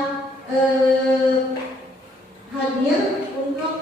hadir untuk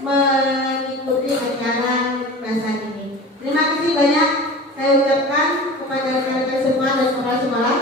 mengikuti acara bahasa ini. Terima kasih banyak saya ucapkan kepada rekan-rekan semua dan sekolah-sekolah.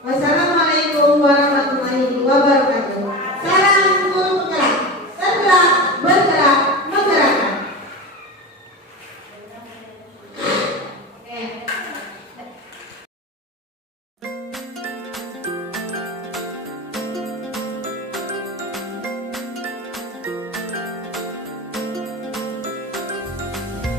Wassalamualaikum warahmatullahi wabarakatuh. Salam guru penggerak, tergerak, bergerak, menggerakkan.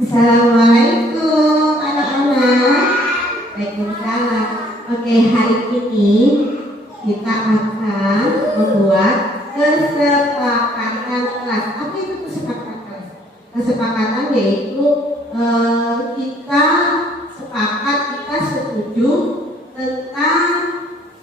Assalamualaikum anak-anak. Waalaikumsalam. Oke, hari ini kita akan membuat kesepakatan kelas. Apa itu kesepakatan kelas? Kesepakatan yaitu kita sepakat, kita setuju tentang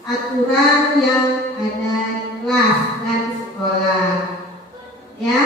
aturan yang ada di kelas dan sekolah. Ya,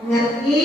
ngerti?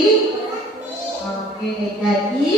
Oke, jadi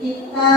kita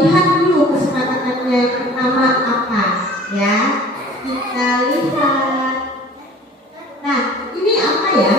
lihat dulu kesepakatannya yang pertama apa, ya? Kita lihat. Nah, ini apa ya?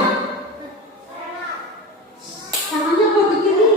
Namanya kok begini?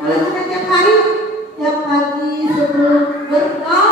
Kalau kita tiap hari, tiap pagi sebelum berdoa,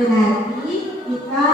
berarti kita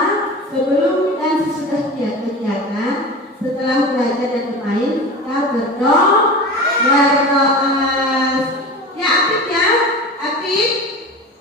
sebelum dan sesudah kegiatan, setelah belajar dan bermain, kita berdoa. Ya, Apip ya,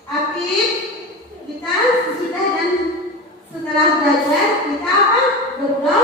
Apip, kita sesudah dan setelah belajar kita apa? Berdoa.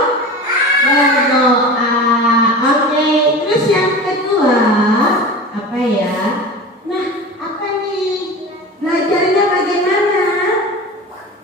Oke, terus yang kedua apa ya? Nah, apa nih? Belajarnya bagaimana?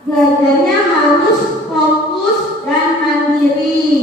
Belajarnya harus fokus dan mandiri.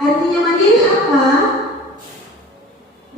Artinya mandiri apa?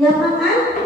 Ya kan?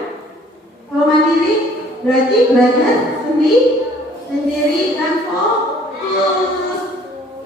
Kalau mandiri berarti belajar sendiri dan fokus.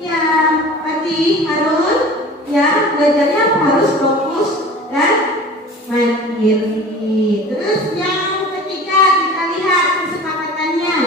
Ya, berarti harus ya belajarnya harus fokus dan mandiri. Terus yang ketiga kita lihat kesepakatannya.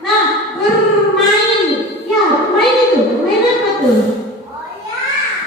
Nah, bermain. Ya, bermain itu. Bermain apa tuh?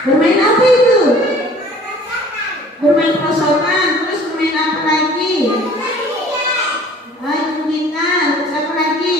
Bermain apa itu? Bermain prosotan. Terus bermain apa lagi? Kuningan. Terus apa lagi?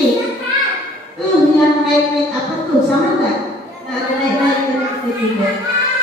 Tuh yang naik apa tuh? Sama enggak? Nah, ada naik juga.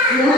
Ya,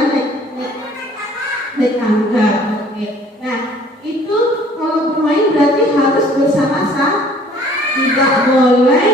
naik tangga. Oke. Nah, itu kalau bermain berarti harus bersama-sama. Tidak boleh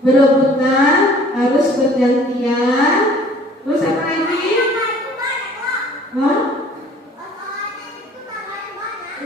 berebutan, harus bergantian. Terus apa lagi? Hah?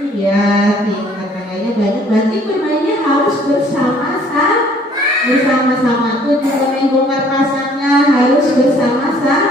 Iya, tangannya banyak. Berarti bermainnya harus bersama-sama. Tuh juga main bongkar pasangnya harus bersama-sama.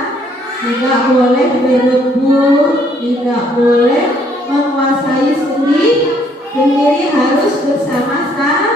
tidak boleh berebut, tidak boleh menguasai sendiri, harus bersama-sama.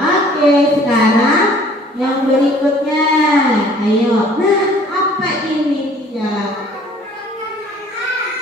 Oke, sekarang yang berikutnya, ayo. Nah, apa ini dia?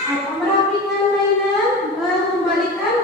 Apa merapikan mainan, mengembalikan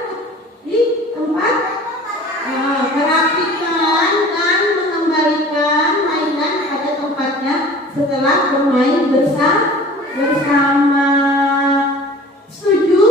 di tempat? Merapikan dan mengembalikan mainan pada tempatnya setelah bermain bersama. Setuju?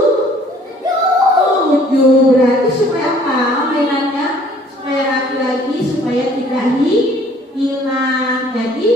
Setuju. Berarti supaya apa? Mainannya supaya rapi lagi, supaya tidak hilang. Jadi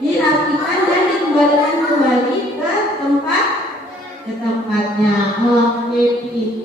dirapikan dan dikembalikan kembali ke tempatnya. Oke,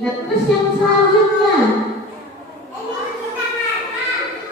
nah, terus yang selanjutnya,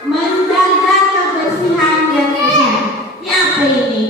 menjaga kebersihan dan kesehatan. Ini apa ini?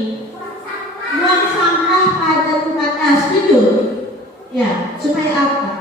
Buang sampah pada tempatnya. Setuju? Ya, supaya apa?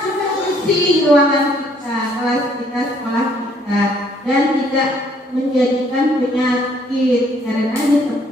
Supaya bersih ruangan kita, kelas kita, sekolah kita, dan tidak menjadikan penyakit karena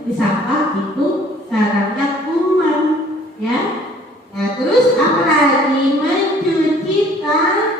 di sampah itu sarangnya kuman, ya. Nah, terus apa lagi? Mencuci tangan.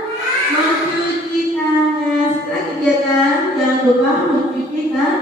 Setelah kegiatan jangan lupa mencuci tangan.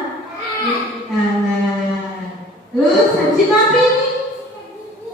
Terus habis itu apa ini?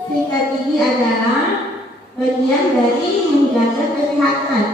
Sikat gigi adalah bagian dari menjaga kesehatan,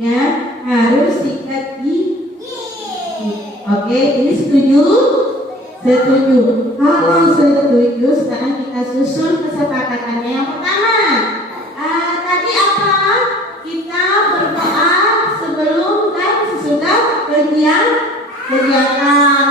ya. Harus sikat gigi. Oke, ini setuju? Setuju. Kalau setuju, sekarang kita susun kesepakatannya. Yang pertama, tadi apa? Kita berdoa sebelum dan sesudah kegiatan.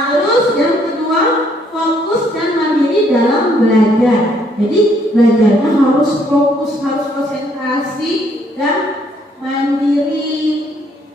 Terus yang kedua, fokus dan mandiri dalam belajar. Jadi belajarnya harus fokus, harus konsentrasi dan mandiri.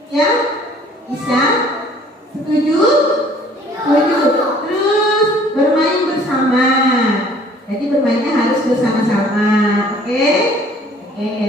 Ya, bisa? Setuju? Setuju. Terus bermain bersama. Jadi bermainnya harus bersama-sama. Oke?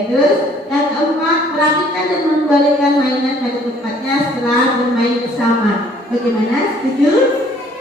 Terus yang keempat, merapikan dan mengembalikan mainan pada tempatnya setelah bermain bersama. Bagaimana? Setuju?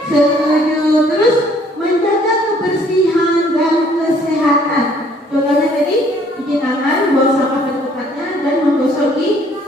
Setuju. Terus menjaga kebersihan dan kesehatan. Contohnya tadi cuci tangan, buang sampah pada tempatnya, dan menggosok gigi.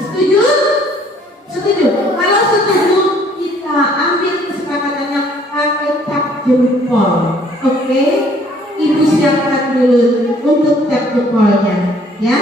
Setuju? Setuju. Kalau setuju, kita ambil kesepakatannya pakai cap jempol. Oke? Ibu siapkan dulu untuk cap jempolnya, ya.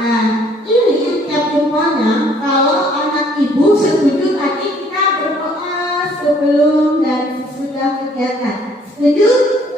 Nah, ini cap jempolnya. Kalau anak ibu setuju, tadi kita berdoa sebelum dan sesudah kegiatan. Setuju?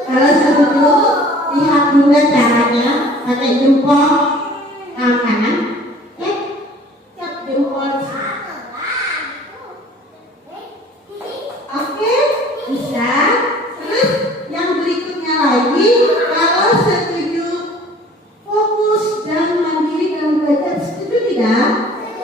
Kalau setuju, lihat juga caranya pakai jempol kanan, cap jempol. Oke, bisa. Terus yang berikutnya lagi, kalau setuju fokus dan mandiri dalam belajar. Setuju tidak?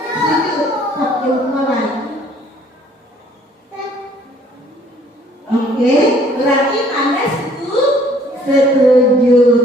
Setuju. Cap jempol lagi. Oke, berarti Anda setuju.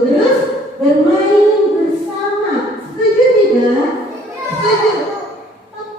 Terus bermain bersama. Setuju tidak? Setuju.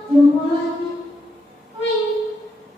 Jempol lagi.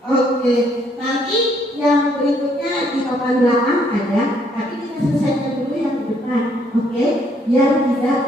Oke, nanti yang berikutnya di papan belakang ada, tapi kita selesaikan dulu yang di depan. Oke, biar tidak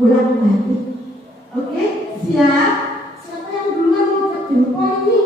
ulang balik. Oke, siap? Siapa yang duluan mau cap jempol ini?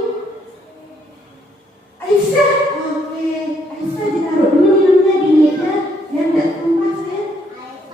Aisyah. Oke, Aisyah ditaruh dulu minumnya di meja, biar tidak tumpah ya.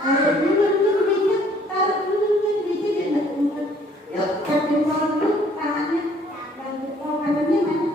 Taruh dulu di meja, biar tidak tumpah. Yuk, cap jempol dulu tangannya, dan jempol kanannya mana?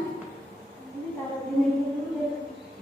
Ini taruh di meja dulu ya.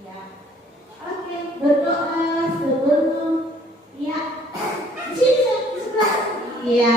Ya. Oke, berdoa sebelum. Ya. Di sini di sebelah. Iya.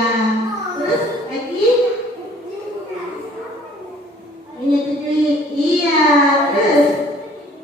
Terus lagi. Menyetujui. Iya. Terus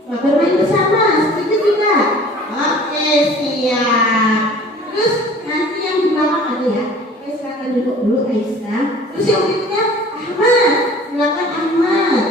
bermain bersama. Setuju tidak? Oke, siap. Terus nanti yang di belakang ada ya. Oke, silakan duduk dulu Aisyah. Terus yang berikutnya Ahmad. Silakan Ahmad.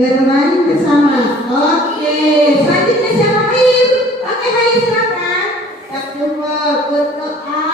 bermain bersama. Oke, selanjutnya siapa Hair? Oke Hair silakan. Kita jempol berdoa.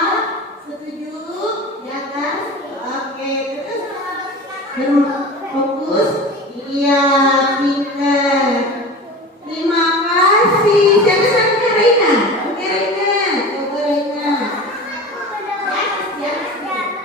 Setuju? Di atas. Oke, terus fokus. Iya, pintar. Terima kasih. Siapa selanjutnya Reina? Oke Reina, coba Reina.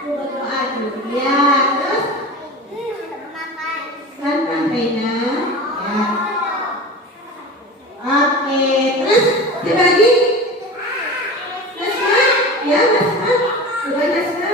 Berdoa dulu. Ya, terus pelan-pelan Reina. Ya. Oke, terus coba lagi. Nasma, ya Nasma. Coba Nasma.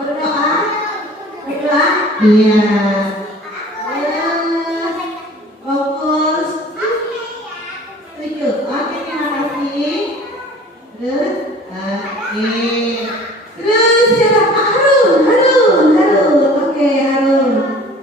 Berdoa. Berdoa. Iya. Fokus. Setuju. Oke, terima kasih. Terus, oke. Terus siapa? Harun. Oke, Harun.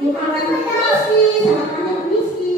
Jumpa permisi. Sama kamu permisi.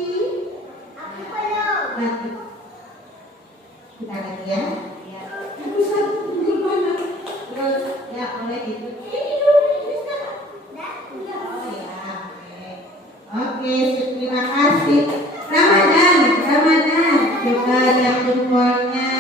Lagi. Kita lagi ya. Ya. Bisa duduk mana? Terus, ya boleh duduk. Bisa. Oh ya, oke. Oke, terima kasih. Ramadan. Coba yang jempolnya.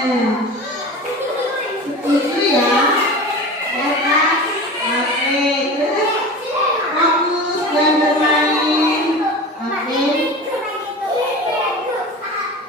Setuju ya? Ya kan? Oke, terus fokus dan bermain. Oke.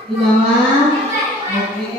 Di bawah. Oke.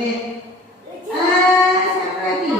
Siapa lagi?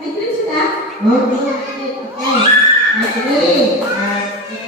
Ajrin sudah? Oke. Ajrin. Oke.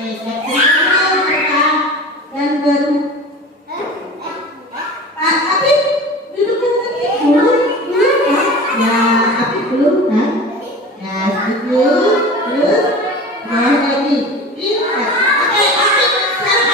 Dan Apip duduk lagi. Belum kan? Ya, Apip belum kan? Ya, setuju. Terus bawah lagi. Pintar. Oke, Apip. Sekarang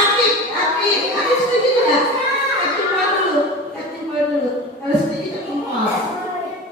Apip setuju tidak? Jempol dulu. Kalau setuju itu jempol.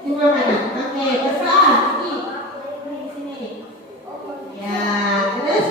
Jempol kanan. Oke, berdoa. Di sini. Ya, terus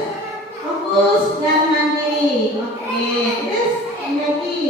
fokus dan mandiri. Oke, terus ini lagi.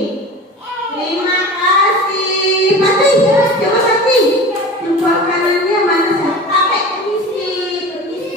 Terima kasih. Pati, coba Pati. Jempol kanannya mana sih? Pakai permisi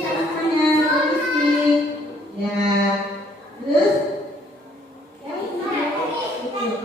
sama kanan, permisi. Ya, terus. Ya ini.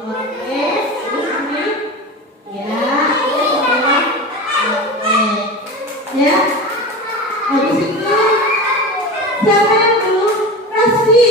Oke, terus ini. Ya, oke. Ya, habis itu siapa yang belum? Rasi.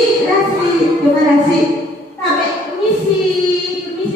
Coba Rasi. Pakai permisi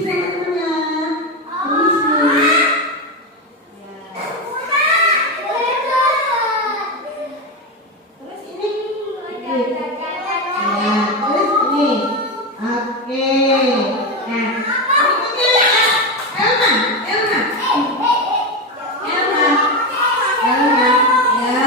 sama temannya. Permisi. Terus ini. Ya, terus ini. Oke. Nah, Elma. Ya.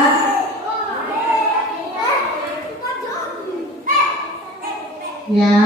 Ya,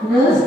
terus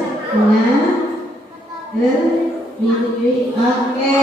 Yui. Oke,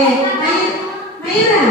Meira.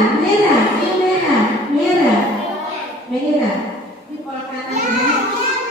Ini pola kanannya.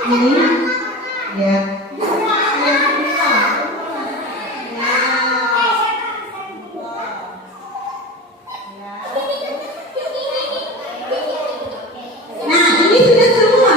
Ini, ya. Nah, ini sudah semua.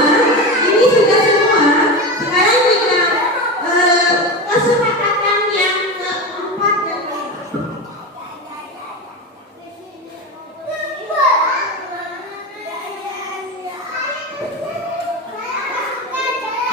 Sekarang kita kesepakatan yang keempat dan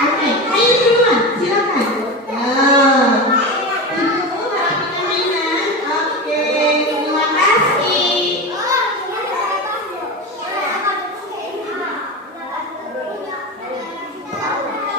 Oke, ayo teman, silakan. Ibu rapikan mainan. Oke, terima kasih.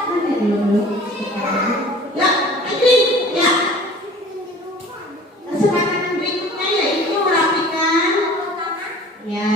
Mana dulu? Ya, Adrin, ya. Kesepakatan berikutnya yaitu merapikan. Ya,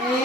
oke.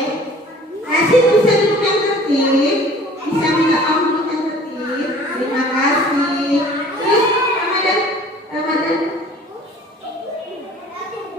Kasih bisa duduk yang tertib. Bisa minta kamu duduk yang tertib. Terima kasih. Terus Ramadan.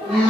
Ya,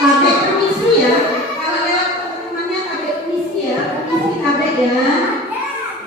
kabeh permisi ya. Kalau lewat teman-temannya kabeh permisi ya. Permisi kabeh ya.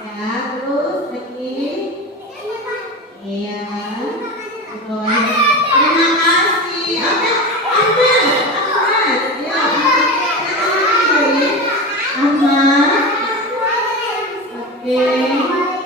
Ya, terus lagi. Iya. Terima kasih. Oke, Ahmad. Ya, Ahmad. Oke.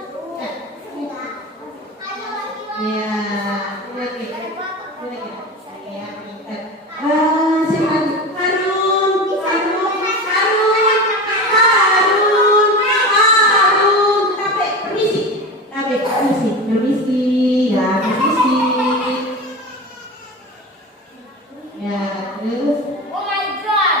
terus Oh my god.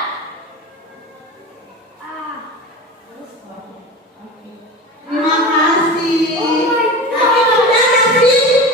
terima kasih. Oh my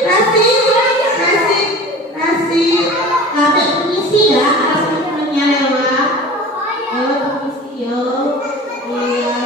Tapi udah kasih. Kami permisi ya, kalau teman-temannya lewat. Permisi yo. Iya.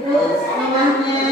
Terus bawahnya.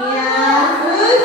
Iya. Terus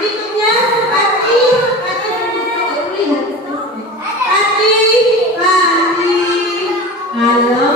berikutnya Pati. Halo.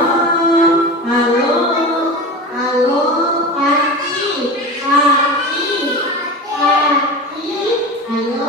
Halo.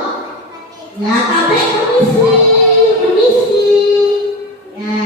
Ya, tapi permisi. Ya,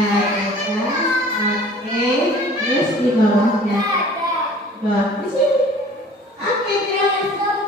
oke. Terus di bawahnya. Di sini. Oke,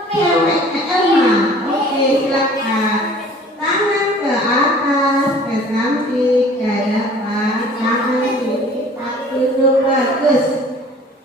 ceweknya Elma. Oke, silakan. Tangan ke atas, ke samping, ke depan, tangan dilipat, duduk bagus.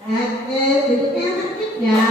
Oke, duduknya aktif ya.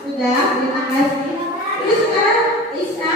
Sudah, terima kasih. Terus sekarang Isa,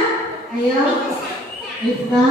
ayo. Isa,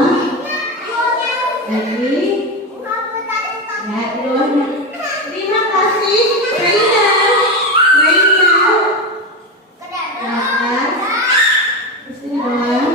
lagi. Ya, bawahnya. Terima kasih, Reina. Di sini bawah.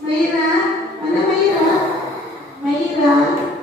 Maira, mana Maira?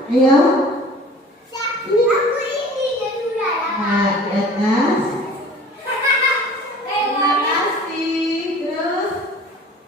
Ayo. Nah, di atas. Terima kasih. Terus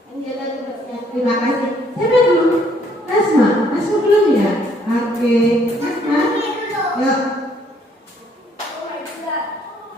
Angela juga ya. Terima kasih. Siapa dulu? Rasma belum ya? Oke. Rasma. Yuk.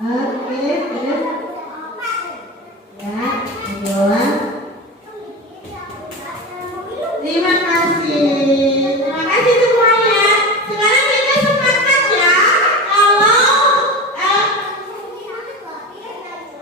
Oke. Terus. Ya, bawah. Terima kasih. Terima kasih semuanya. Sekarang kita sepakat ya.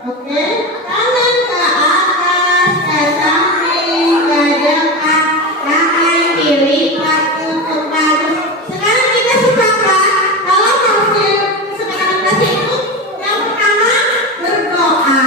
Oke, tangan ke atas, ke samping, ke depan, tangan dilipat untuk bagus. Sekarang kita sepakat kalau hasil kesepakatan kita itu yang pertama berdoa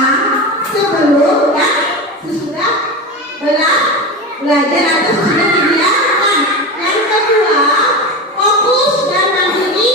sebelum dan sesudah belajar atau sesudah dibiarkan. Yang kedua, fokus dan mandiri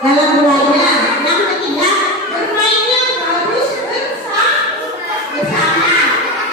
dalam belajar. Yang ketiga, bermainnya harus bersama.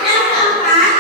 Yang keempat,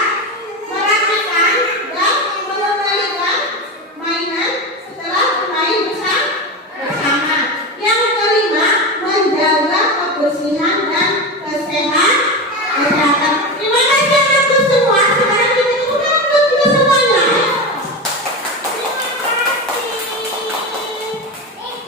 merapikan dan mengembalikan mainan setelah bermain bersama. Yang kelima, menjaga kebersihan dan kesehatan. Terima kasih anakku semua. Sekarang kita udah kita semuanya. Terima kasih.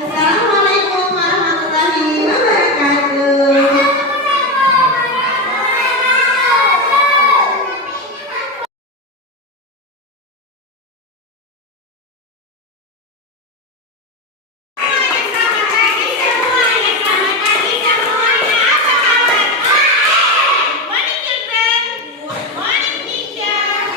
Assalamualaikum warahmatullahi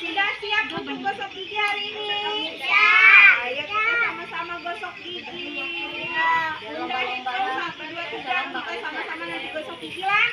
Sudah siap untuk gosok gigi hari ini? Ayo kita sama-sama gosok gigi. Udah hitung 1, 2, 3, kita sama-sama nanti gosok gigi lah.